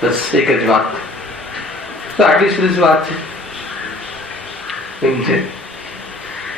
બસ એક જ વાત, તો આટલી સરસ વાત છે. એમ છે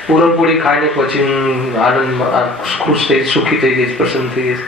પૂરણપોળી ખાઈને પછી આનંદ ખુશ થઈ, સુખી થઈ જઈશ, પ્રસન્ન થઈ જઈશ,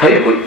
થઈ કોઈ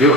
જો.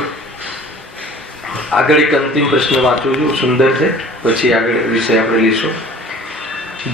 આગળ એક અંતિમ પ્રશ્ન વાંચું છું, સુંદર છે, પછી આગળ વિષય આપણે લઈશું.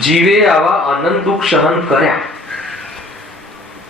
જીવે આવા આનંદ દુઃખ સહન કર્યા,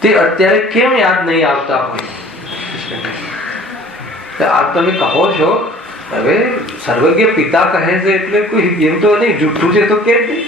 તે અત્યારે કેમ યાદ નહીં આવતા હોય? આ તમે કહો છો, હવે સર્વજ્ઞ પિતા કહે છે એટલે કોઈ એમ તો નહીં, જૂઠું છે તો કેમ નહીં,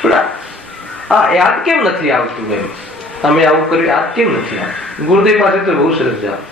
થોડા આ યાદ કેમ નથી આવતું? એમ તમે આવું કર્યું, યાદ કેમ નથી આવતું? ગુરુદેવ પાસે તો બહુ સરસ જવાબ.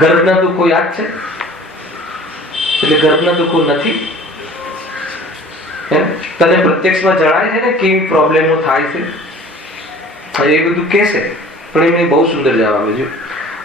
ગર્ભના દુઃખો યાદ છે એટલે ગર્ભના દુઃખો નથી. તને પ્રત્યક્ષમાં જણાય છે ને કેવી પ્રોબ્લેમો થાય છે, એ બધું કહેશે, પણ એમને બહુ સુંદર જવાબ આવે છે.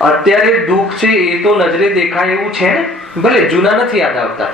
અત્યારે દુઃખ છે એ તો નજરે દેખાય એવું છે ને, ભલે જૂના નથી યાદ આવતા,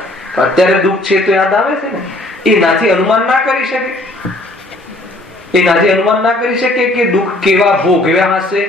અત્યારે દુઃખ છે તો યાદ આવે છે ને. એનાથી અનુમાન ના કરી શકે, એનાથી અનુમાન ના કરી શકે કે દુઃખ કેવા ભોગવ્યા હશે.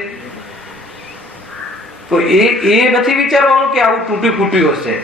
તો એ નથી વિચારવાનું કે આવું તૂટી ફૂટ્યું હશે.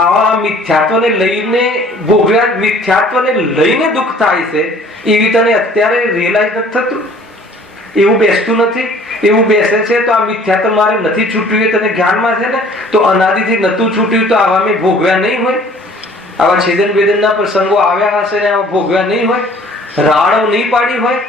આવા મિથ્યાત્વને લઈને ભોગવ્યા, મિથ્યાત્વને લઈને દુઃખ થાય છે, એવી તને અત્યારે રિયલાઇઝ નથી થતું, એવું બેસતું નથી. એવું બેસે છે તો આ મિથ્યાત્વ મારે નથી છૂટ્યું, એ તને જ્ઞાનમાં છે ને, તો અનાદિથી નતું છૂટ્યું તો આવા મેં ભોગવ્યા નહીં હોય, આવા છેદન વેદનના પ્રસંગો આવ્યા હશે ને આવા ભોગવ્યા નહીં હોય, રાણો નહીં પાડી હોય,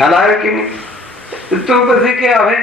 હલાવે કે નહીં. તો પછી કે હવે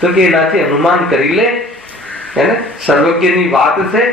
તો કે એનાથી અનુમાન કરી લે, હે સર્વજ્ઞની વાત છે.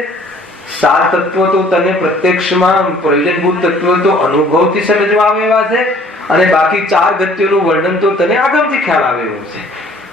7 તત્વો તો તને પ્રત્યક્ષમાં પ્રયોજનભૂત તત્વો તો અનુભવથી સમજવા આવે એવા છે, અને બાકી 4 ગતિઓનું વર્ણન તો તને આગમથી ખ્યાલ આવે એવું છે.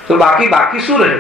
તો બાકી શું રહે?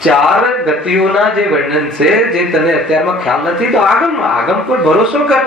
4 ગતિઓના જે વર્ણન છે જે તને અત્યારમાં ખ્યાલ નથી, તો આગમ પર ભરોસો કર.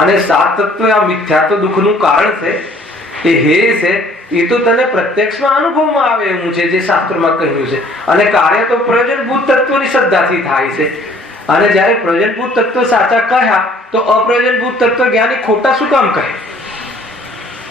અને 7 તત્વ આ મિથ્યાત્વ દુઃખનું કારણ છે, એ હે છે, એ તો તને પ્રત્યક્ષમાં અનુભવમાં આવે એવું છે, જે શાસ્ત્રમાં કહ્યું છે. અને કાર્ય તો પ્રયોજનભૂત તત્વોની શ્રદ્ધાથી થાય છે. અને જયારે પ્રયોજનભૂત તત્વ સાચા કહ્યા તો અપ્રયોજનભૂત તત્વ જ્ઞાની ખોટા શું કામ કહે?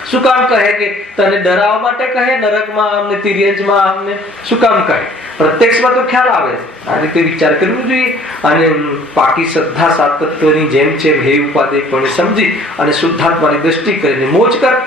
શું કામ કહે કે તને ડરાવવા માટે કહે, નરકમાં આમને તિર્યંજમાં આમને શું કામ કહે? પ્રત્યક્ષમાં તો ખ્યાલ આવે છે. આ રીતે વિચાર કરવો જોઈએ. અને પાકી શ્રદ્ધા 7 તત્વની જેમ છે, હે ઉપાદેય પણ સમજી અને શુદ્ધાત્માની દ્રષ્ટિ કરીને મોજ કર.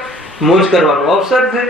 મોજ કરવાનો અવસર છે.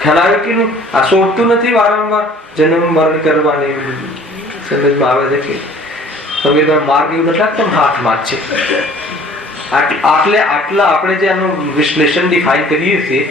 ખ્યાલ આવે કે નહીં? આ છોડતું નથી વારંવાર જન્મ મરણ કરવાની. સમજમાં આવે છે કે સંવેદના માર્ગ એવું નથી લાગતો હાથમાં જ છે. આટલા આપણે જે આનું વિશ્લેષણ ડિફાઇન કરીએ છીએ,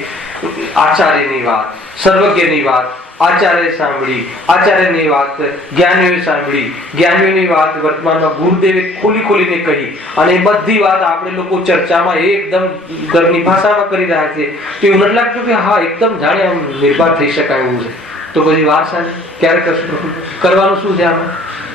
આચાર્યની વાત, સર્વજ્ઞની વાત આચાર્ય સાંભળી, આચાર્યની વાત જ્ઞાનીઓએ સાંભળી, જ્ઞાનીઓની વાત વર્તમાનમાં ગુરુદેવે ખોલીને કહી, અને એ બધી વાત આપણે લોકો ચર્ચામાં એકદમ ઘરની ભાષામાં કરી રહ્યા છે. તો એવું નથી લાગતું કે હા એકદમ જાણે આમ નિર્ભર થઈ શકાય એવું છે. તો પછી વાત સારી ક્યારે કરશું? કરવાનું શું છે આમાં?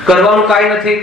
કરવાનું કાંઈ નથી.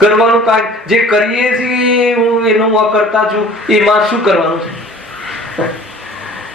કરવાનું કાંઈ જે કરીએ છીએ હું એનું કરતા છું, એમાં શું કરવાનું છે?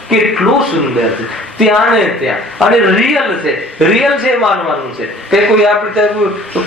કેટલું સુંદર છે ત્યાં ને ત્યાં. અને રિયલ છે માનવાનું છે. કે કોઈ આપણે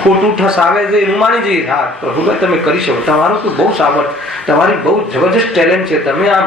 ખોટું ઠસાવે છે એનું માની જઈએ, હા પ્રભુભાઈ તમે કરી શકો, તમારું તો બહુ સામર્થ્ય, તમારી બહુ જબરજસ્ત ટેલેન્ટ છે, તમે આ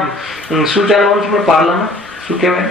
શું ચાલવાનું છે પાર્લામાં શું કહેવાય,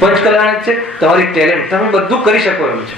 પંચકલ્યાણ છે તમારી ટેલેન્ટ, તમે બધું કરી શકો એમ છે.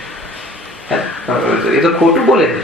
એ તો ખોટું બોલે છે.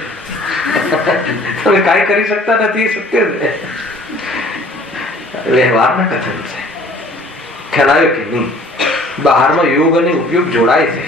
તમે કાંઈ કરી શકતા નથી, એ સત્ય છે. વ્યવહારના કથન છે. ખ્યાલ આવ્યો કે નહીં? બહારમાં યોગ અને ઉપયોગ જોડાય છે,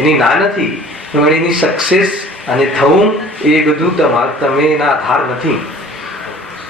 એની ના નથી, પણ એની સક્સેસ અને થવું એ બધું તમે એના આધાર નથી.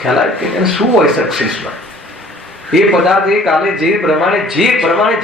ખ્યાલ આવ્યો કે શું હોય સક્સેસમાં? એ પદાર્થ એ કાલે જે પ્રમાણે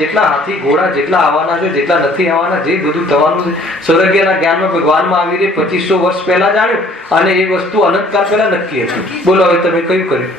જેટલા હાથી ઘોડા જેટલા આવવાના છે, જેટલા નથી આવવાના, જે બધું થવાનું છે, સૌરભ્યના જ્ઞાનમાં ભગવાનમાં આવી રહી 2500 વર્ષ પહેલા જાણ્યું, અને એ વસ્તુ અનંતકાળ પહેલા નક્કી હતી. બોલો હવે તમે કયું કર્યું?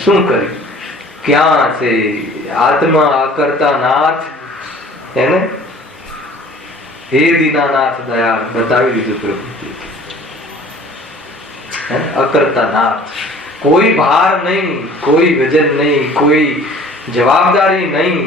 શું કર્યું? ક્યાં છે આત્મા કરતા નાથ? એને હે દીનાનાથ દયા બતાવી દીધું પ્રભુ. અકર્તા નાથ, કોઈ ભાર નહીં, કોઈ વજન નહીં, કોઈ જવાબદારી નહીં,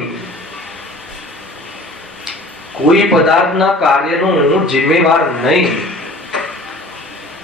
કોઈ પદાર્થના કાર્યનો હું જિમ્મેવાર નહીં.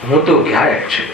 હું તો જ્ઞાયક છું,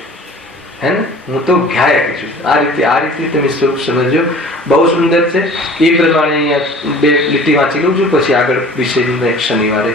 હે ને, હું તો જ્ઞાયક છું. આ રીતે તમે સ્વરૂપ સમજો. બહુ સુંદર છે. એ પ્રમાણે અહીંયા 2 લીટી વાંચી લઉં છું, પછી આગળ વિષયનું નેક્સ્ટ શનિવારે.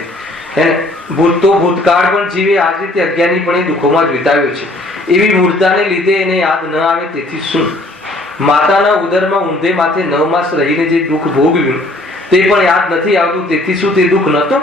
હે ને, ભૂતકાળ પણ જીવે આ રીતે અજ્ઞાનીપણે દુઃખોમાં જ વિતાવ્યો છે. એવી મૂળતાને લીધે એને યાદ ન આવે તેથી શું? માતાના ઉદરમાં ઊંધે માથે 9 માસ રહીને જે દુઃખ ભોગવ્યું તે પણ યાદ નથી આવતું, તેથી શું તે દુઃખ નતો?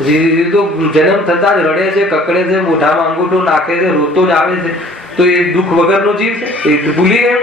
જન્મ થતા જ રડે છે, કકડે છે, મોઢામાં અંગૂઠો નાખે છે, રોતો જ આવે છે, તો એ દુઃખ વગરનો જીવ છે? એ ભૂલી ગયો.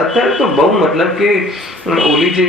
અત્યારે તો બહુ મતલબ કે ઓલી જે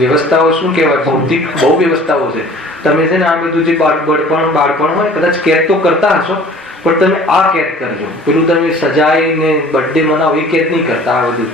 વ્યવસ્થાઓ શું કહેવાય, ભૌતિક બહુ વ્યવસ્થાઓ છે. તમે છે ને આ બધું જે બાળપણ હોય કદાચ કેદ તો કરતા હશો, પણ તમે આ કેદ કરજો. પેલું તમે સજાઈને બર્થડે મનાવો એ કેદ નહીં કરતા. આ બધું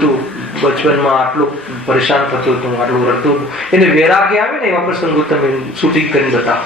તું બચપનમાં આટલું પરેશાન થતો હતો, આટલું રડતો હતો, એને વૈરાગ્ય આવે ને એવા પ્રસંગો તમે શૂટિંગ કરીને બતાવો.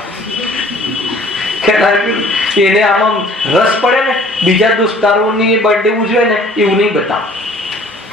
એને આમાં રસ પડે ને, બીજા દોસ્તારોની બર્થડે ઉજવે ને એવું નહીં બતાવો.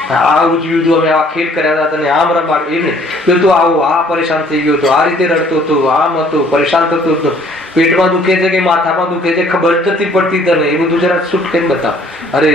આ ઉજવ્યું હતું, અમે આ ખેલ કર્યા હતા, તને આમ રમાડ, એમ નહીં. તું આવો, આ પરેશાન થઈ ગયો હતો, આ રીતે રડતો હતો, આમ હતો, પરેશાન થતો હતો, પેટમાં દુખે છે કે માથામાં દુખે છે ખબર નથી પડતી તને, એ બધું જરા શૂટ કરીને બતાવો. અરે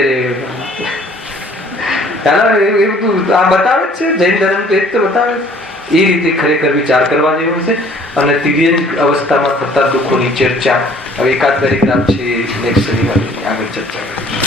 એ બધું આ બતાવે જ છે. જૈન ધર્મ તો એ જ તો બતાવે. એ રીતે ખરેખર વિચાર કરવા જેવું છે. અને તિર્યંજ અવસ્થામાં થતા દુઃખોની ચર્ચા હવે 1 પેરેગ્રાફ છે, નેક્સ્ટ શનિવારે આગળ ચર્ચા કરીશું.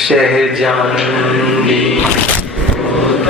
સહેજાનંદી